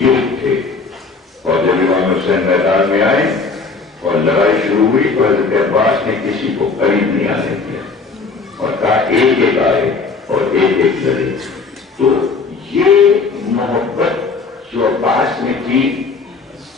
گرد تھے. اور جب امام حسین میدان میں آئے اور لڑائی شروع ہوئی تو حضرت عباس نے کسی کو قریب نہیں آنے دیا اور کہا ایک ایک آئے اور ایک ایک لڑے. تو یہ محبت جو عباس نے کی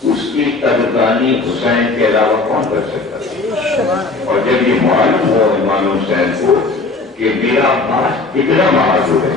اس کی قدردانی حسین کے علاوہ کون کر سکتا تھا. اور جب یہ معلوم ہو امام حسین کو کہ میرا عباس اتنا بہادر ہے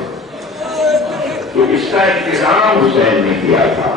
تو اس کا انتظام حسین نے کیا تھا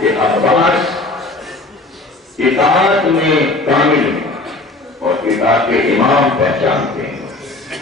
کہ عباس اطاعت میں کامل اور اطاعت امام پہچانتے ہیں.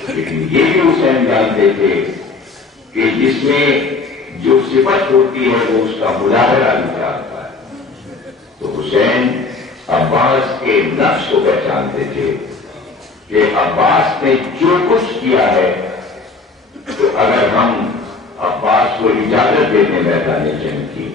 لیکن یہ بھی حسین جانتے تھے کہ جس میں جو صفت ہوتی ہے وہ اس کا مظاہرہ بھی چاہتا ہے. تو حسین عباس کے نفس کو پہچانتے تھے کہ عباس نے جو کچھ کیا ہے تو اگر ہم عباس کو اجازت دیتے میدان جنگ کی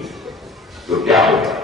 تو کیا ہوگا.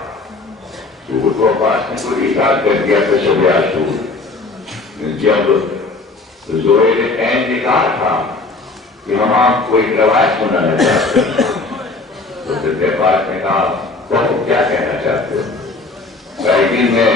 تو وہ تو عباس نے کوئی اجازت کر دیا تھا شب عاشور. جب زہیر عین نے کہا تھا کہ ہم آپ کو ایک روایت سنانا چاہتے ہیں تو حضرت عباس نے کہا تو کیا کہنا چاہتے ہو. لیکن میں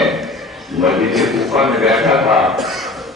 مسجد کوفہ میں بیٹھا تھا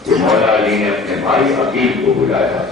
کہ مولا علی نے اپنے بھائی عقیل کو بلایا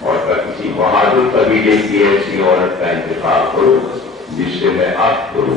اور کسی بہادر قبیلے کی ایسی عورت کا انتخاب کرو جس سے میں عقد کروں.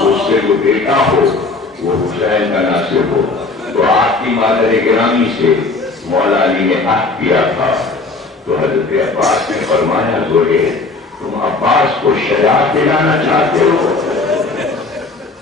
اس سے جو بیٹا ہو وہ حسین کا ناصر ہو. تو آپ کی مادر گرامی سے مولا علی نے عہد کیا تھا. تو حضرت عباس نے فرمایا زہیر تم عباس کو شجاعت دلانا چاہتے ہو.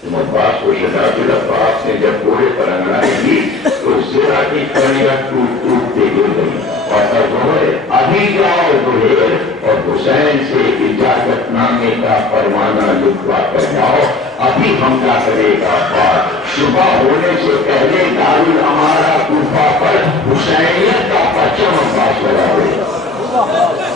تم عباس کو شجاعت دلا. عباس نے جب گھوڑے پر انگڑائی کی تو ذرا کی کڑیاں ٹوٹ ٹوٹ کے گر گئی اور زہیر ابھی جاؤ زہیر اور حسین سے اجازت نامے کا فرمانا لکھوا کر جاؤ. ابھی حملہ کرے گا عباس. صبح ہونے سے پہلے دارالامارہ کوفہ پر حسینیت کا پرچم عباس لگا دے گا.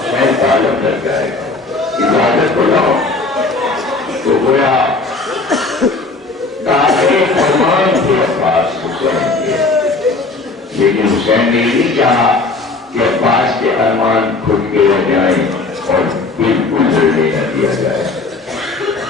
حسین تعلق لگ جائے گا. اجازت کو لاؤ. تو گویا تابع فرمان تھے عباس حسین کے. لیکن حسین نے یہ نہیں چاہا کہ عباس کے ارمان کھٹ کے رہ جائیں اور بالکل لڑنے نہ دیا جائے.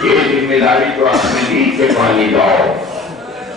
یہ ذمہ داری تو آپ نے دی کہ پانی لاؤ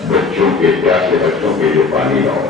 بچوں کے پیاسے بچوں کے جو پانی لاؤ.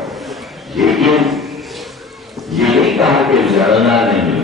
لیکن یہ نہیں کہا کہ لڑنا نہیں.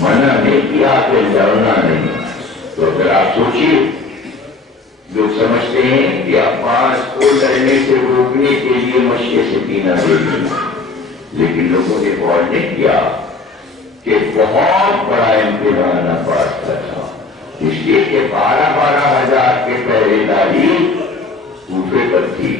منع نہیں کیا کہ لڑنا نہیں. تو اگر آپ سوچیے لوگ سمجھتے ہیں کہ عباس کو لڑنے سے روکنے کے لیے مشقِ سکینہ دے دی. لیکن لوگوں نے غور نہیں کیا کہ بہت بڑا امتحان عباس کا تھا. اس لیے کہ 12,000 کے پہرے داری کوفے پر تھی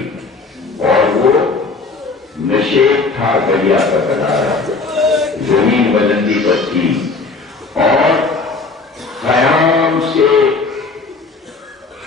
اور وہ نشیب تھا دریا کا کنارہ زمین بلندی پر تھی اور خیام سے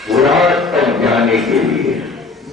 فرات تک جانے کے لیے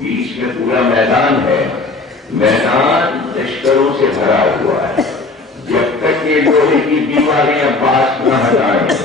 بیچ میں پورا میدان ہے. میدان لشکروں سے بھرا ہوا ہے. جب تک یہ لوہے کی دیواریں عباس نہ ہٹائیں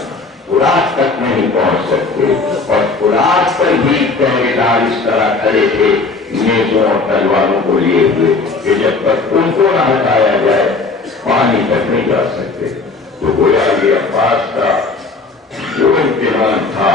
فرات تک نہیں پہنچ سکتے. اور فرات پر بھی پہرے دار اس طرح کھڑے تھے نیزوں اور تلواروں کو لیے ہوئے کہ جب تک ان کو نہ ہٹایا جائے پانی تک نہیں جا سکتے. تو گویا یہ عباس کا جو امتحان تھا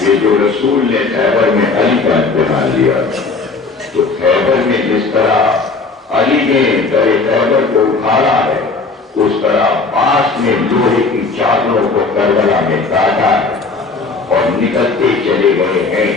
یہ جو رسول نے خیبر میں علی کا امتحان لیا. تو خیبر میں جس طرح علی نے در خیبر کو اٹھایا ہے اس طرح عباس نے لوہے کی چادروں کو کربلا میں کاٹا ہے اور نکلتے چلے گئے ہیں.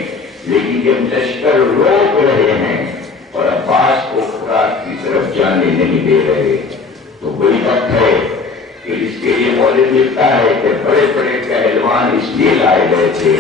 لیکن جب لشکر روک رہے ہیں اور عباس کو فرات کی طرف جانے نہیں دے رہے تو بڑی بات ہے کہ اس کے لیے مولد لکھتا ہے کہ بڑے بڑے پہلوان اس لیے لائے گئے تھے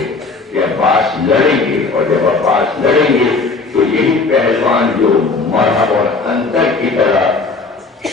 کہ عباس لڑیں گے اور جب عباس لڑیں گے تو یہی پہلوان جو مرحب اور انتر کی طرح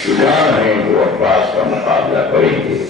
شجاع ہیں وہ عباس کا مقابلہ کریں گے.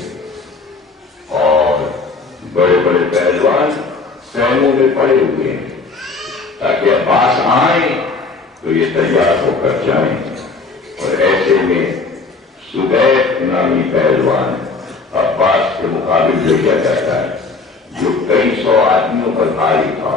اور بڑے بڑے پہلوان خیموں میں پڑے ہوئے ہیں تاکہ عباس آئیں تو یہ تیار ہو کر جائیں. اور ایسے میں سبیت نامی پہلوان کے مقابل بھیجا جاتا ہے جو کئی سو آدمیوں پر بھاری تھا،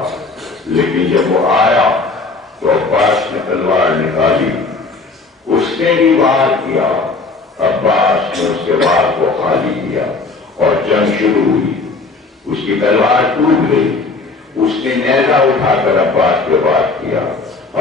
لیکن جب وہ آیا تو عباس نے تلوار نکالی، اس نے بھی وار کیا، عباس نے اس کے وار کو خالی کیا اور جنگ شروع ہوئی۔ اس کی تلوار ٹوٹ گئی، اس نے نیزہ اٹھا کر عباس پہ وار کیا،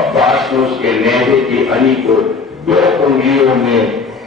عباس نے اس کے نیزے کی علی کو دو انگلیوں میں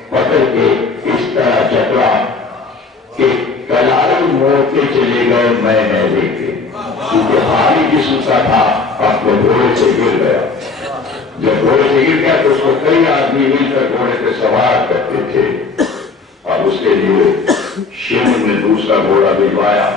پکڑ کے اس طرح جکڑا کہ کلائی موڑ کے چلے گئے میں نیزے کے، کیونکہ بھاری جسم کا تھا، اپنے گھوڑے سے گر گیا۔ جب گھوڑے سے گر گیا تو اس کو کئی آدمی مل کر گھوڑے پہ سوار کرتے تھے، اب اس کے لیے شیخ نے دوسرا گھوڑا بھجوایا۔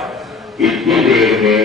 اتنی دیر میں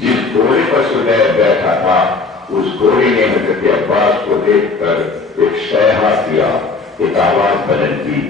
جس گھوڑے پر سلیح بیٹھا تھا اس گھوڑے نے حضرت عباس کو دیکھ کر ایک صیحہ کیا، ایک آواز بلند کی۔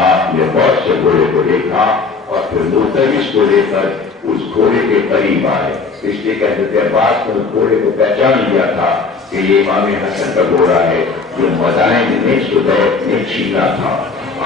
آپ نے بہت سے گھوڑے کو دیکھا اور پھر ملتمس کو لے کر اس گھوڑے کے قریب آئے، اس لیے کہ حضرت عباس نے اس گھوڑے کو پہچان لیا تھا کہ یہ امام حسن کا گھوڑا ہے جو مدائن نے سبیت نے چھینا تھا۔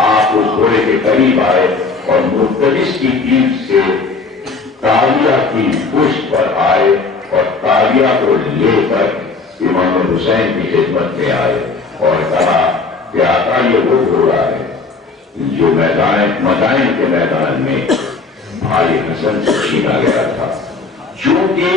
آپ اس گھوڑے کے قریب آئے اور ملتمس کی پیٹھ سے تاویہ کی پشت پر آئے اور تاویہ کو لے کر امام حسین کی خدمت میں آئے اور کہا کہ آقا یہ وہ گھوڑا ہے جو مدائن کے میدان میں بھائی حسن سے چھینا گیا تھا۔ چونکہ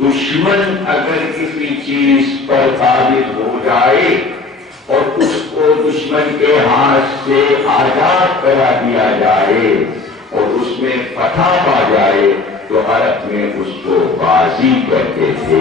دشمن اگر کسی چیز پر قابض ہو جائے اور اس کو دشمن کے ہاتھ سے آزاد کرا دیا جائے اور اس میں فتح پا جائے تو عرب میں اس کو غازی کہتے تھے۔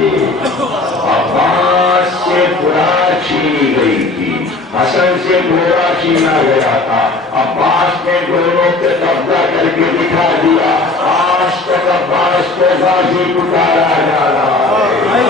عباس سے فرار چھینی گئی تھی، حسن سے گھوڑا چھینا گیا تھا، عباس نے دونوں پہ قبضہ کر کے دکھا دیا۔ آج تک عباس کو غازی پکارا جا رہا ہے،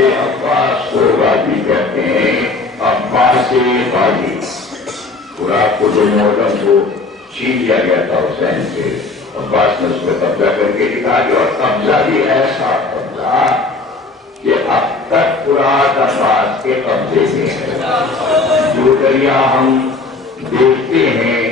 یہ عباس کو غازی کہتے ہیں، عباس سے غازی۔ خوراک کو جو محرم کو چھین لیا گیا تھا حسین سے، عباس نے اس کو قبضہ کر کے دکھا دیا، اور قبضہ بھی ایسا قبضہ کہ اب تک خوراک عباس کے قبضے میں ہے۔ جو دریا ہم دیکھتے ہیں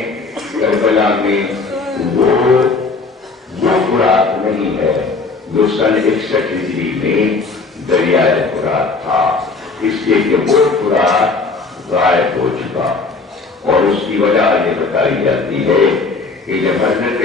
کربلا میں وہ خوراک نہیں ہے جو سن 61 ہجری میں دریائے فرات تھا، اس لیے کہ وہ خوراک غائب ہو چکا۔ اور اس کی وجہ یہ بتائی جاتی ہے کہ جب حضرت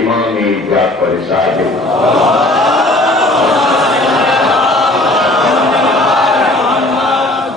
امام جعفر صادق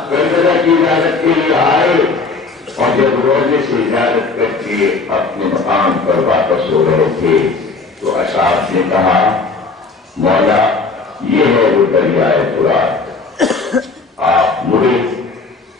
کربلا کی اجازت کے لیے آئے اور جب روزے سے اجازت کر کے اپنے مقام پر واپس ہو رہے تھے تو اصحاب نے کہا مولا یہ ہے وہ دریائے فرات۔ آپ مڑے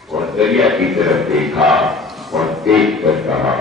اور دریا کی طرف دیکھا اور دیکھ کر کہا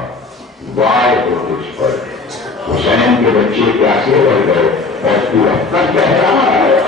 وائے ہو تجھ پر، حسین کے بچے پیاسے رہ گئے اور تو اب تک کہہ رہا ہے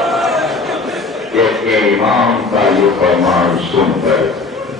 کہ امام کا یہ فرمان سن کر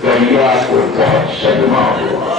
دریا کو بہت صدمہ ہوا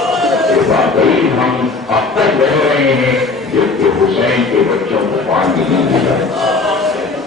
کہ واقعی ہم اب تک رہ رہے ہیں جبکہ حسین کے بچوں کو پانی نہیں ملا۔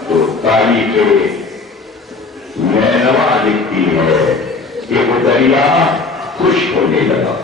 تو تاریخ نینوا لکھتی ہے کہ وہ دریا خشک ہونے لگا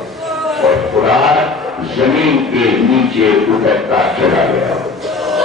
اور فرات زمین کے نیچے اترتا چلا گیا،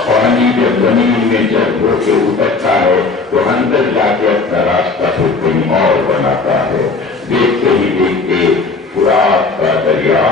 پانی جب زمین میں جب ہو کے اترتا ہے تو اندر جا کے اپنا راستہ پھر کہیں اور بناتا ہے۔ دیکھتے ہی دیکھتے فرات کا دریا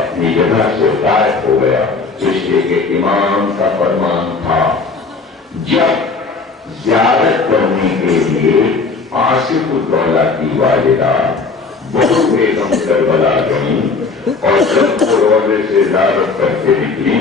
اپنی جگہ سے غائب ہو گیا، اس لیے کہ امام کا فرمان تھا جب زیارت کرنے کے لیے آصف الدولہ کی والدہ بہو بیگم کربلا گئی اور جب وہ روزے سے زیارت کر کے نکلی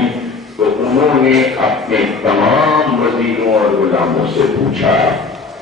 تو انہوں نے اپنے تمام وزیروں اور غلاموں سے پوچھا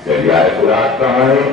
دریائے فرات کہاں ہے؟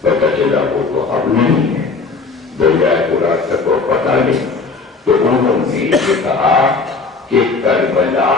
پتہ چلا وہ تو اب نہیں ہے، دریائے فرات کا تو پتہ نہیں۔ تو انہوں نے یہ کہا کہ کربلا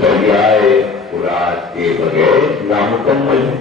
دریائے فرات کے بغیر نامکمل ہے،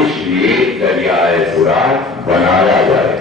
اس لیے دریائے فرات بنایا جائے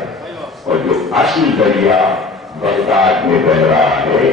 اور جو اصل دریا بغداد میں بہ رہا ہے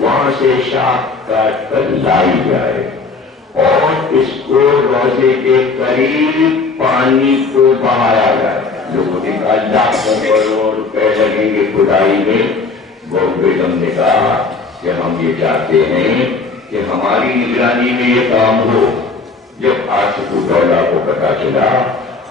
وہاں سے شاخ کاٹ کر لائی جائے اور اس کو روزے کے قریب پانی کو بہایا جائے۔ جو لاکھوں کروڑ روپے لگیں گے کھدائی میں، بہو بیگم نے کہا کہ ہم یہ چاہتے ہیں کہ ہماری نگرانی میں یہ کام ہو۔ جب آصف الدولہ کو پتا چلا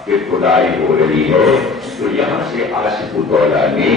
کہ کھدائی ہو رہی ہے تو یہاں سے آصف الدولہ نے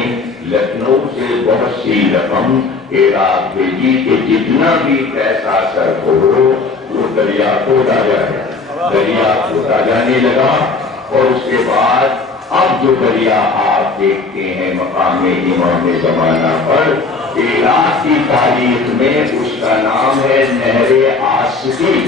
لکھنؤ سے بہت سی رقم عراق بھیجی کہ جتنا بھی پیسہ سر ہو وہ دریا کھودا جائے۔ دریا کھودا جانے لگا اور اس کے بعد اب جو دریا آپ دیکھتے ہیں مقام امام زمانہ پر عراق کی تاریخ میں اس کا نام ہے نہر آصفی۔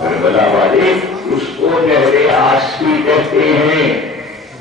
کربلا والے اس کو نہر آصفی کہتے ہیں۔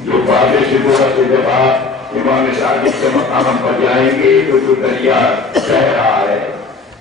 جو باب سے جب آپ امام صادق کے مقام پر جائیں گے تو جو دریا بہ رہا ہے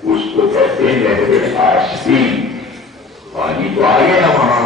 اس کو کہتے ہیں نہر آصفی۔ پانی تو آ گیا وہاں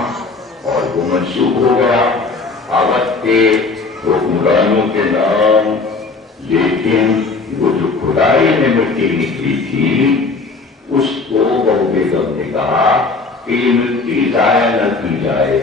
اور وہ منسوخ ہو گیا آوت کے حکمرانوں کے نام، لیکن وہ جو کھدائی میں مٹی نکلی تھی اس کو بہو بیگم نے کہا کہ یہ مٹی ضائع نہ کی جائے۔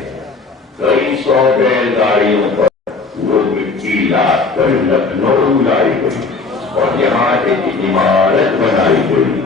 کئی سو بیل گاڑیوں پر وہ مٹی لاد کر لکھنؤ لائی گئی اور یہاں ایک عمارت بنائی گئی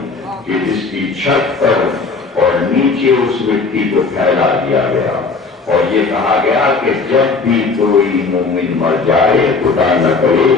کہ جس کی چھت پر اور نیچے اس مٹی کو پھیلا دیا گیا اور یہ کہا گیا کہ جب بھی کوئی مومن مر جائے خدا نہ کرے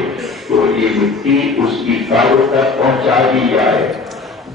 تو یہ مٹی اس کی قبر تک پہنچا دی جائے۔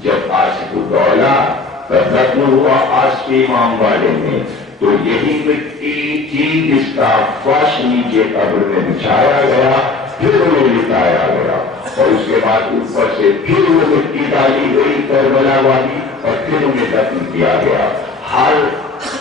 جب آصف الدولہ کا دفن ہوا آصف امام والے میں تو یہی مٹی تھی جس کا فرش نیچے قبر میں بچھایا گیا، پھر انہیں لٹایا گیا اور اس کے بعد اوپر سے پھر وہ مٹی ڈالی گئی کربلا والی اور پھر انہیں دفن کیا گیا۔ ہر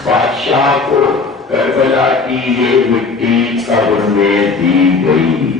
بادشاہ کو کربلا کی یہ مٹی قبر میں دی گئی۔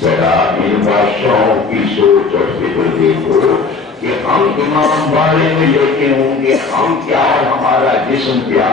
ذرا ان بادشاہوں کی سوچ اور فکر دیکھو کہ ہم امام والے میں لیتے ہوں گے ہم کیا اور ہمارا جسم کیا،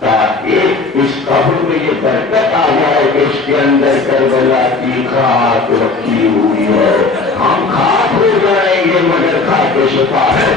تاکہ اس قبر میں یہ برکت آ جائے کہ اس کے اندر کربلا کی خاک رکھی ہوئی ہے۔ ہم خاک ہو جائیں گے مگر خاک شفا ہے۔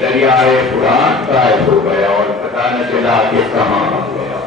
دریائے فرات طائف ہو گیا اور پتہ نہ چلا کہ کہاں آ گیا،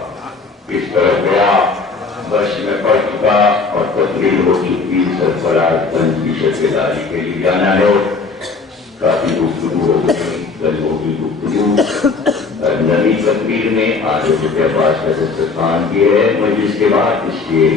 کس طرف گیا۔ بس میں پڑ چکا اور تقریر ہو چکی، سرفراز گنج کی شکرداری کے لیے جانا ہے۔ کافی گفتگو ہو گئی، گلوں کی گفتگو۔ نئی تقریر میں آج حضرت عباس کا دسترخوان بھی ہے، مجلس کے بعد اس کے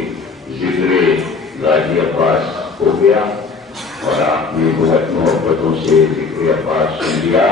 ذکر غازی عباس ہو گیا اور آپ نے بہت محبتوں سے ذکر عباس سن لیا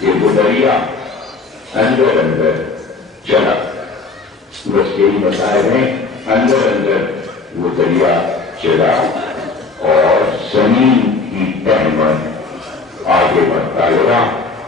کہ وہ دریا اندر اندر چلا، بس یہی مسائل ہیں، اندر اندر وہ دریا چلا اور زمین کی تہ میں آگے بڑھتا گیا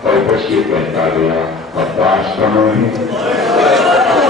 اور بس یہ کہتا گیا عباس کہاں ہے،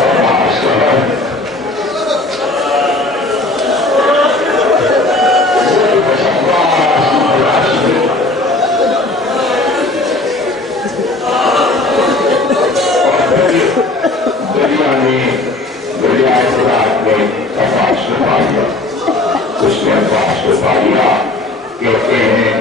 عباس کہاں ہے۔ کہتے ہیں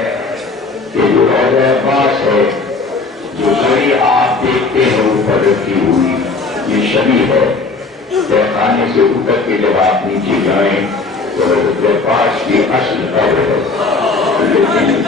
کہ جو روضہ عباس ہے جو شریع آپ دیکھتے ہیں اوپر رکھی ہوئی یہ شریع ہے، تہخانے سے اتر کے جب آپ نیچے جائیں تو حضرت عباس کی اصل قبر ہے، لیکن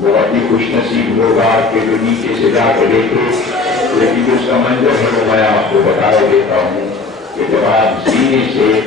بہت ہی خوش نصیب ہوگا کہ جو نیچے سے جا کے دیکھے، لیکن جو اس کا منظر ہے وہ میں آپ کو بتا دیتا ہوں کہ جب آپ سینے سے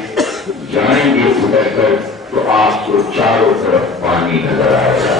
جائیں گے اتر کر تو آپ کو چاروں طرف پانی نظر آئے گا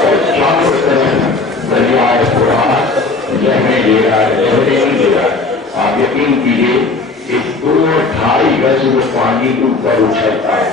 اور چاروں طرف دریائے فرات لہریں لے رہا ہے، لہریں نہیں لے رہا ہے۔ آپ یقین کیجیے کہ 2-2.5 گز وہ پانی اوپر اچھلتا ہے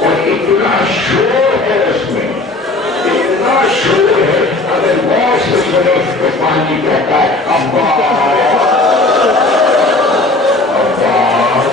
اور اتنا شور ہے اس میں، اتنا شور ہے، اگر غور سے سنے تو پانی کہتا ہے عباس عباس۔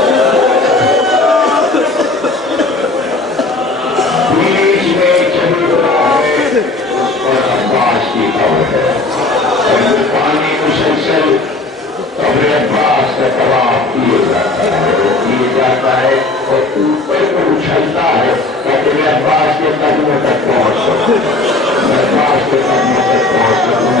درخواست کرنے تک پہنچ سکوں،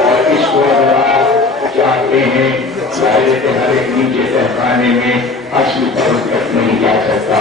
اور اس کو اگر آپ چاہتے ہیں ظاہر ہے کہ ہر ایک نیچے تہخانے میں اصل پر تک نہیں جا سکتا،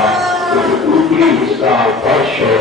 تو جو اوپری حصہ فرش ہے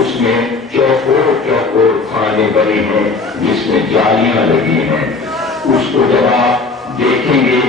اس میں چوکور چوکور خانے بنے ہیں جس میں جالیاں لگی ہیں. اس کو جب آپ دیکھیں گے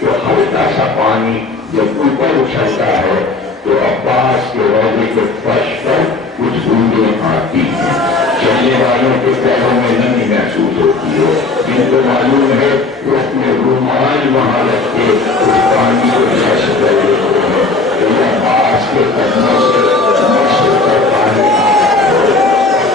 تو ہلکا سا پانی جب اوپر اچھلتا ہے تو عباس کے روضے کے فرش پر کچھ بوندیں آتی ہیں. چلنے والوں کے پیروں میں نمی محسوس ہوتی ہے. جن کو معلوم ہے وہ اپنے رومال وہاں رکھ کے اس پانی کو جیسے کر لیتے ہیں تو یہ عباس کے قدموں سے مشرق کر پانی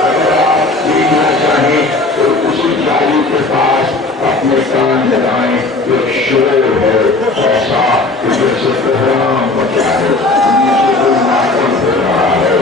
اگر آپ دیکھنا چاہیں تو اسی جالی کے پاس اپنے کان لگائیں. جو شور ہے ایسا جیسے کوہرام مچا ہے، نیچے کوئی ماتم ہو رہا ہے.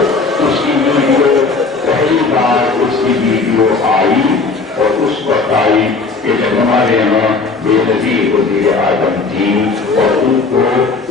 اس کی ویڈیو پہلی بار اس کی ویڈیو آئی اور اس وقت آئی کہ جب ہمارے یہاں بے نظیر وزیر اعظم تھی اور ان کو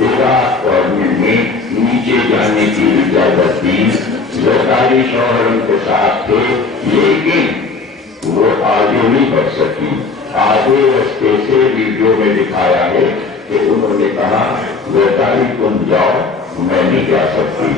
عراق گورنمنٹ نے نیچے جانے کی اجازت دی. زرداری شوہر ان کے ساتھ تھے لیکن وہ آگے نہیں بڑھ سکی. آگے رستے سے ویڈیو میں دکھایا ہے کہ انہوں نے کہا زرداری تم جاؤ، میں نہیں جا سکتی.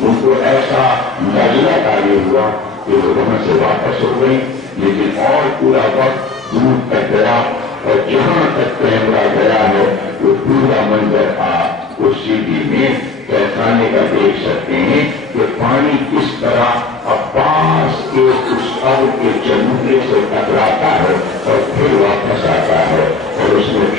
ان کو ایسا نزلہ تعلیم ہوا کہ وہ وہاں سے واپس ہو گئی. لیکن اور پورا وقت دور تک گیا اور جہاں تک کیمرہ گیا ہے وہ پورا منظر آپ اس سی ڈی میں تہخانے کا دیکھ سکتے ہیں کہ پانی کس طرح عباس کے اس اب کے چبوترے سے ٹکراتا ہے اور پھر واپس آتا ہے اور اس میں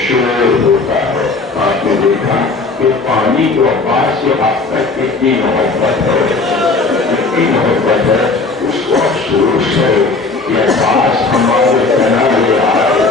شور ہوتا ہے. آپ نے دیکھا کہ پانی کو عباس سے اب تک کتنی محبت ہے، کتنی محبت ہے. اس کو افسوس ہے کہ عباس ہمارے کنارے آئے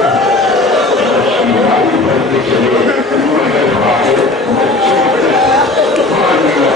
بھر کے چلے مگر ہمارے بچوں کے پانی میں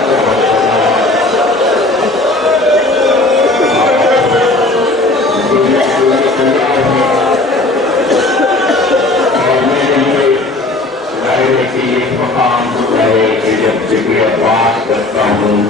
اور میرے لیے ظاہر کی ایک مقام ہوتا ہے کہ جب ذکر عباس کرتا ہوں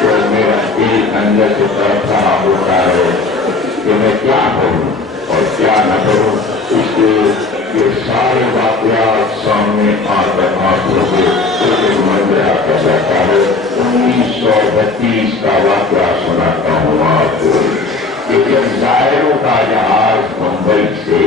تو میرا دل اندر سے تڑپ رہا ہوتا ہے کہ میں کیا کروں اور کیا نہ کروں. اس لیے یہ سارے واقعات سامنے آ کر آنکھوں سے ایک منظر آتا جاتا ہے. 1932 کا واقعہ سناتا ہوں آپ کو کہ جب زائروں کا جہاز بمبئی سے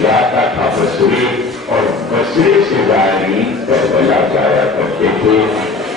جاتا تھا بصرے اور بصرے سے زائرین کربلا جایا کرتے تھے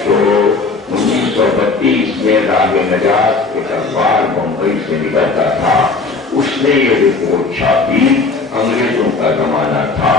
تو 1932 میں راہ نجات کے اخبار بمبئی سے نکلتا تھا. اس نے یہ رپورٹ چھاپی، انگریزوں کا زمانہ تھا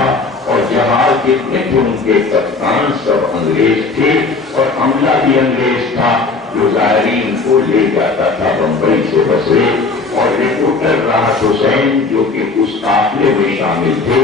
اور جہاز جتنے تھے ان کے کپتان سب انگریز تھے اور عملہ بھی انگریز تھا جو زائرین کو لے جاتا تھا بمبئی سے بصرے. اور رپورٹر راحت حسین جو کہ اس قافلے میں شامل تھے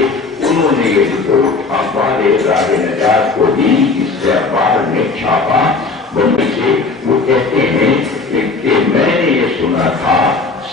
انہوں نے یہ رپورٹ اخبار راہ نجات کو دی جس سے اخبار نے چھاپا بمبئی سے. وہ کہتے ہیں کہ میں نے یہ سنا تھا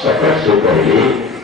سفر سے پہلے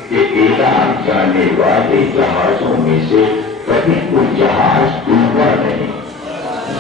کہ عراق جانے والے جہازوں میں سے کبھی کوئی جہاز ڈوبا نہیں.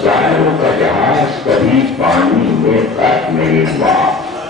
زائروں کا جہاز کبھی پانی میں غرق نہیں ہوا.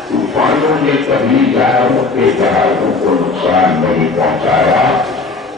طوفانوں نے کبھی زائروں کے جہازوں کو نقصان نہیں پہنچایا.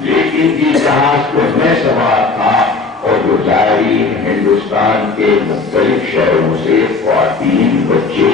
لیکن جس جہاز پہ میں سوار تھا اور جو زائرین ہندوستان کے مختلف شہروں سے خواتین، بچے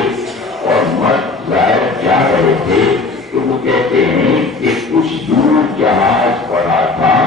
اور مرد زائر جا رہے تھے تو وہ کہتے ہیں کہ کچھ دور جہاز پڑا تھا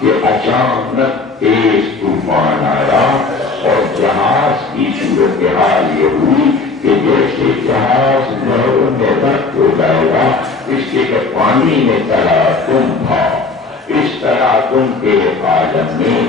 کہ اچانک تیز طوفان آیا اور جہاز کی صورتحال یہ ہوئی کہ جیسے جہاز نہروں میں غرق ہو جائے گا اس کے پانی میں تلاطم تھا. اس تلاطم کے عالم میں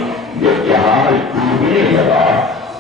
جب جہاز ڈوبنے لگا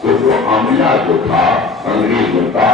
تو وہ عملہ جو تھا انگریزوں کا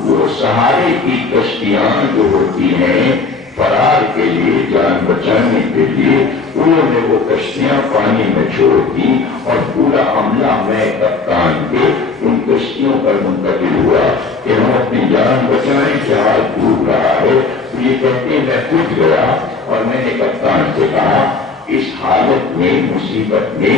وہ سہارے کی کشتیاں جو ہوتی ہیں فرار کے لیے، جان بچانے کے لیے انہوں نے وہ کشتیاں پانی میں چھوڑ دی اور پورا عملہ میں کپتان کے ان کشتیوں پر منتقل ہوا کہ ہم اپنی جان بچائیں، جہاز ڈوب رہا ہے. تو یہ کہتے ہیں میں کود گیا اور میں نے کپتان سے کہا اس حالت میں، مصیبت میں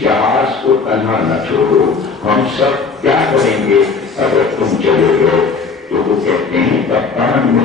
جہاز کو تنہا نہ چھوڑو، ہم سب کیا کریں گے اگر تم چلے گئے. تو وہ کہتے ہیں کپتان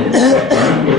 نے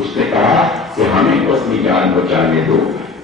اس نے کہا کہ ہمیں تو اپنی جان بچانے دو،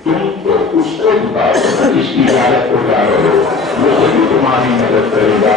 تم تو اس کو بتاؤ جس کی حالت کو جا رہے ہو، وہ بھی تمہاری مدد کرے گا۔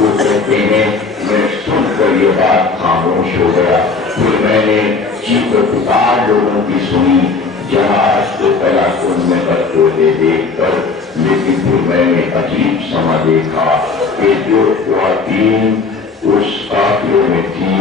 وہ کہتے ہیں میں سن کر یہ بات خاموش ہو گیا، پھر میں نے چیخ و پکار لوگوں کی سنی جہاز کو تلاکن میں بدلتے دیکھ کر، لیکن پھر میں نے عجیب سما دیکھا کہ جو خواتین اس قافلے میں تھی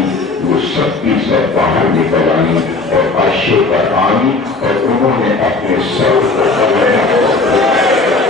وہ سب کی سب باہر نکل آئی اور عرشے پر آئی اور انہوں نے اپنے سر کو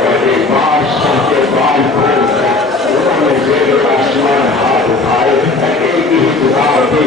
اور ایک بار سر کے بال کھول کر انہوں نے زیر آسمان ہاتھ اٹھائے، ایک ہی پکار تھی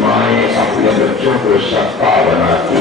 مائیں اپنے بچوں کو سکتا بناتی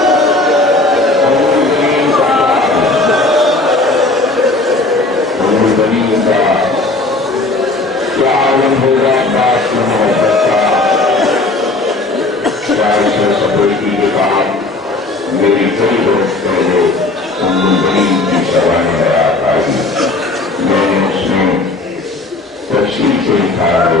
تفصیل سے لکھا ہے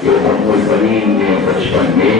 کہ ام البنین نے بچپن میں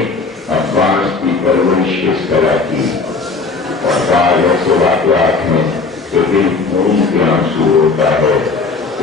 عباس کی پرورش کس طرح کی، اور بعض ایسے واقعات ہیں کہ دل خون کے آنسو ہوتا ہے۔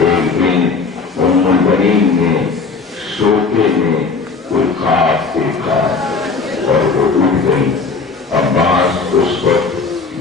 ایک دن ام البنین نے سوتے میں کوئی خواب دیکھا اور وہ اٹھ گئی۔ عباس اس وقت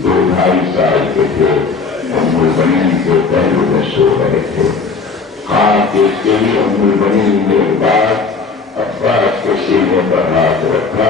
2-2.5 سال کے تھے، ام البنین کے پہلو میں سو رہے تھے۔ خواب دیکھتے ہی ام البنین نے بعد عباس کے سینے پر ہاتھ رکھا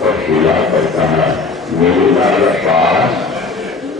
اور ہلا کر کہا، میرے لال عباس،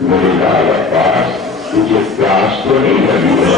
میرے لال عباس، تجھے پیاس تو نہیں لگی ہے؟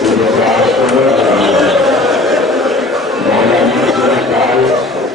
تجھے پیاس تو نہیں لگی ہے؟ مولا نے سرکار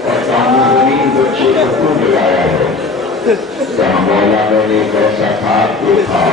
اور کاموں زمین بچے کو کیوں لگایا ہے؟ کہاں مولا میں نے ایک ایسا خواب دیکھا،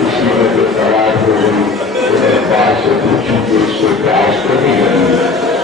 اس میں مجھے قرار ہو گئی، میرے عباس سے پوچھوں کہ اس کو پیاس تو نہیں لگی؟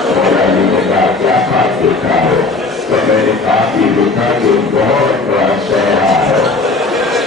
مولا نے کہا کیا خواب دیکھا ہے؟ تو میں نے کہا کہ دیکھا کہ بہت بڑا صحرا ہے،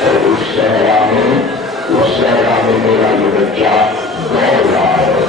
اور اس صحرا میں میرا یہ بچہ دوڑ رہا ہے،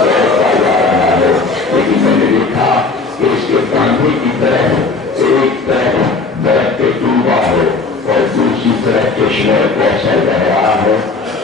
دوڑتا جا رہا ہے، لیکن میں نے دیکھا کہ اس کے کاندھے کی طرف ایک طرف درخت ڈوبا ہے اور دوسری طرف چشمہ کوثر بہ رہا ہے۔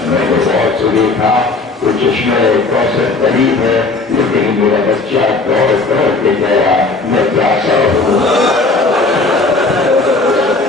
میں نے بہت سے دیکھا تو چشمہ کوثر قریب ہے، لیکن میرا بچہ دوڑ دوڑ کے گیا، میں پیاسا ہوں،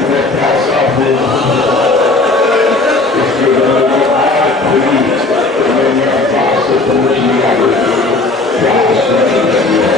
میں پیاسا ہوں۔ اس لیے میں نے آنکھ کھلی تو میں نے عباس سے پوچھ لیا کہ پیاس نہیں لگی ہے؟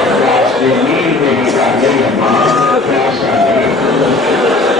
عباس نے نیند میں ہی کہا نہیں ماں، پیاسا نہیں ہوں،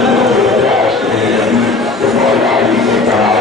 مجھے پیاس نہیں لگی۔ تو مولا علی نے کہا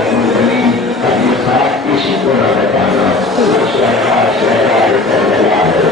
اب یہ خواب کسی کو نہ بتانا، وہ صحرا کربلا ہے،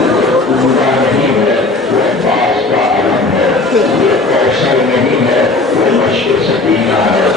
وہ پورا نہیں ہے، وہ عباس کا علم ہے، یہ کوثر نہیں ہے، وہ مشق سکینہ ہے۔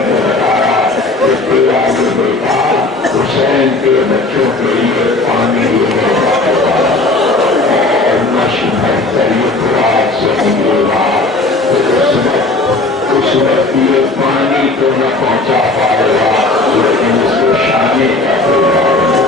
کو بتایا کہ تیرا یہ بیٹا حسین کے بچوں کے لیے پانی لینے جائے گا اور مشق بھر کر یہ خوراک سے نکلے گا، اس وقت یہ پانی تو نہ پہنچا پائے گا، لیکن اس کو شانے کا پروگرام ہے۔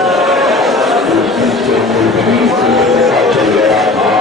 اس دن سے ملزمی کو پتا چل گیا تھا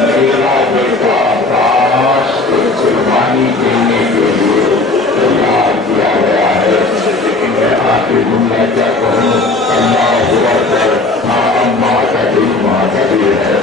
میرا بیٹا عباس کو قربانی دینے کے لیے تیار کیا گیا ہے۔ لیکن میں آخر جملہ کیا کہوں، اللہ اکبر، ہاں ماں کا دل ہے۔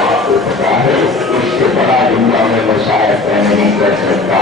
آپ کو پتا ہے اس سے بڑا جملہ میں مسائل طے نہیں کر سکتا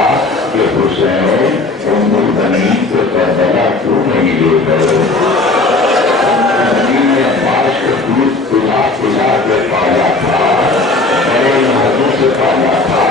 کہ حسین ام البنین کو کربلا کیوں نہیں لے گئے؟ ام نے عباس کو دودھ پلا پلا کے پالا تھا، بڑے نازوں سے پالا تھا۔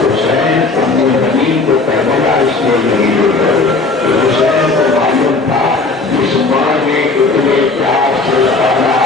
حسین ام البنین کو کربلا اس لیے نہیں لے گئے کہ حسین کو معلوم تھا جس ماں نے اتنے پیار سے پالا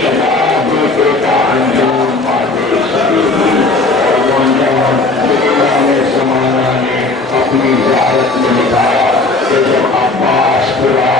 شراب بیٹے کا انجام ماں دیکھ سکے گی، اور وہ انجام زمانہ نے اپنی زیارت میں دکھایا کہ جب عباس پورا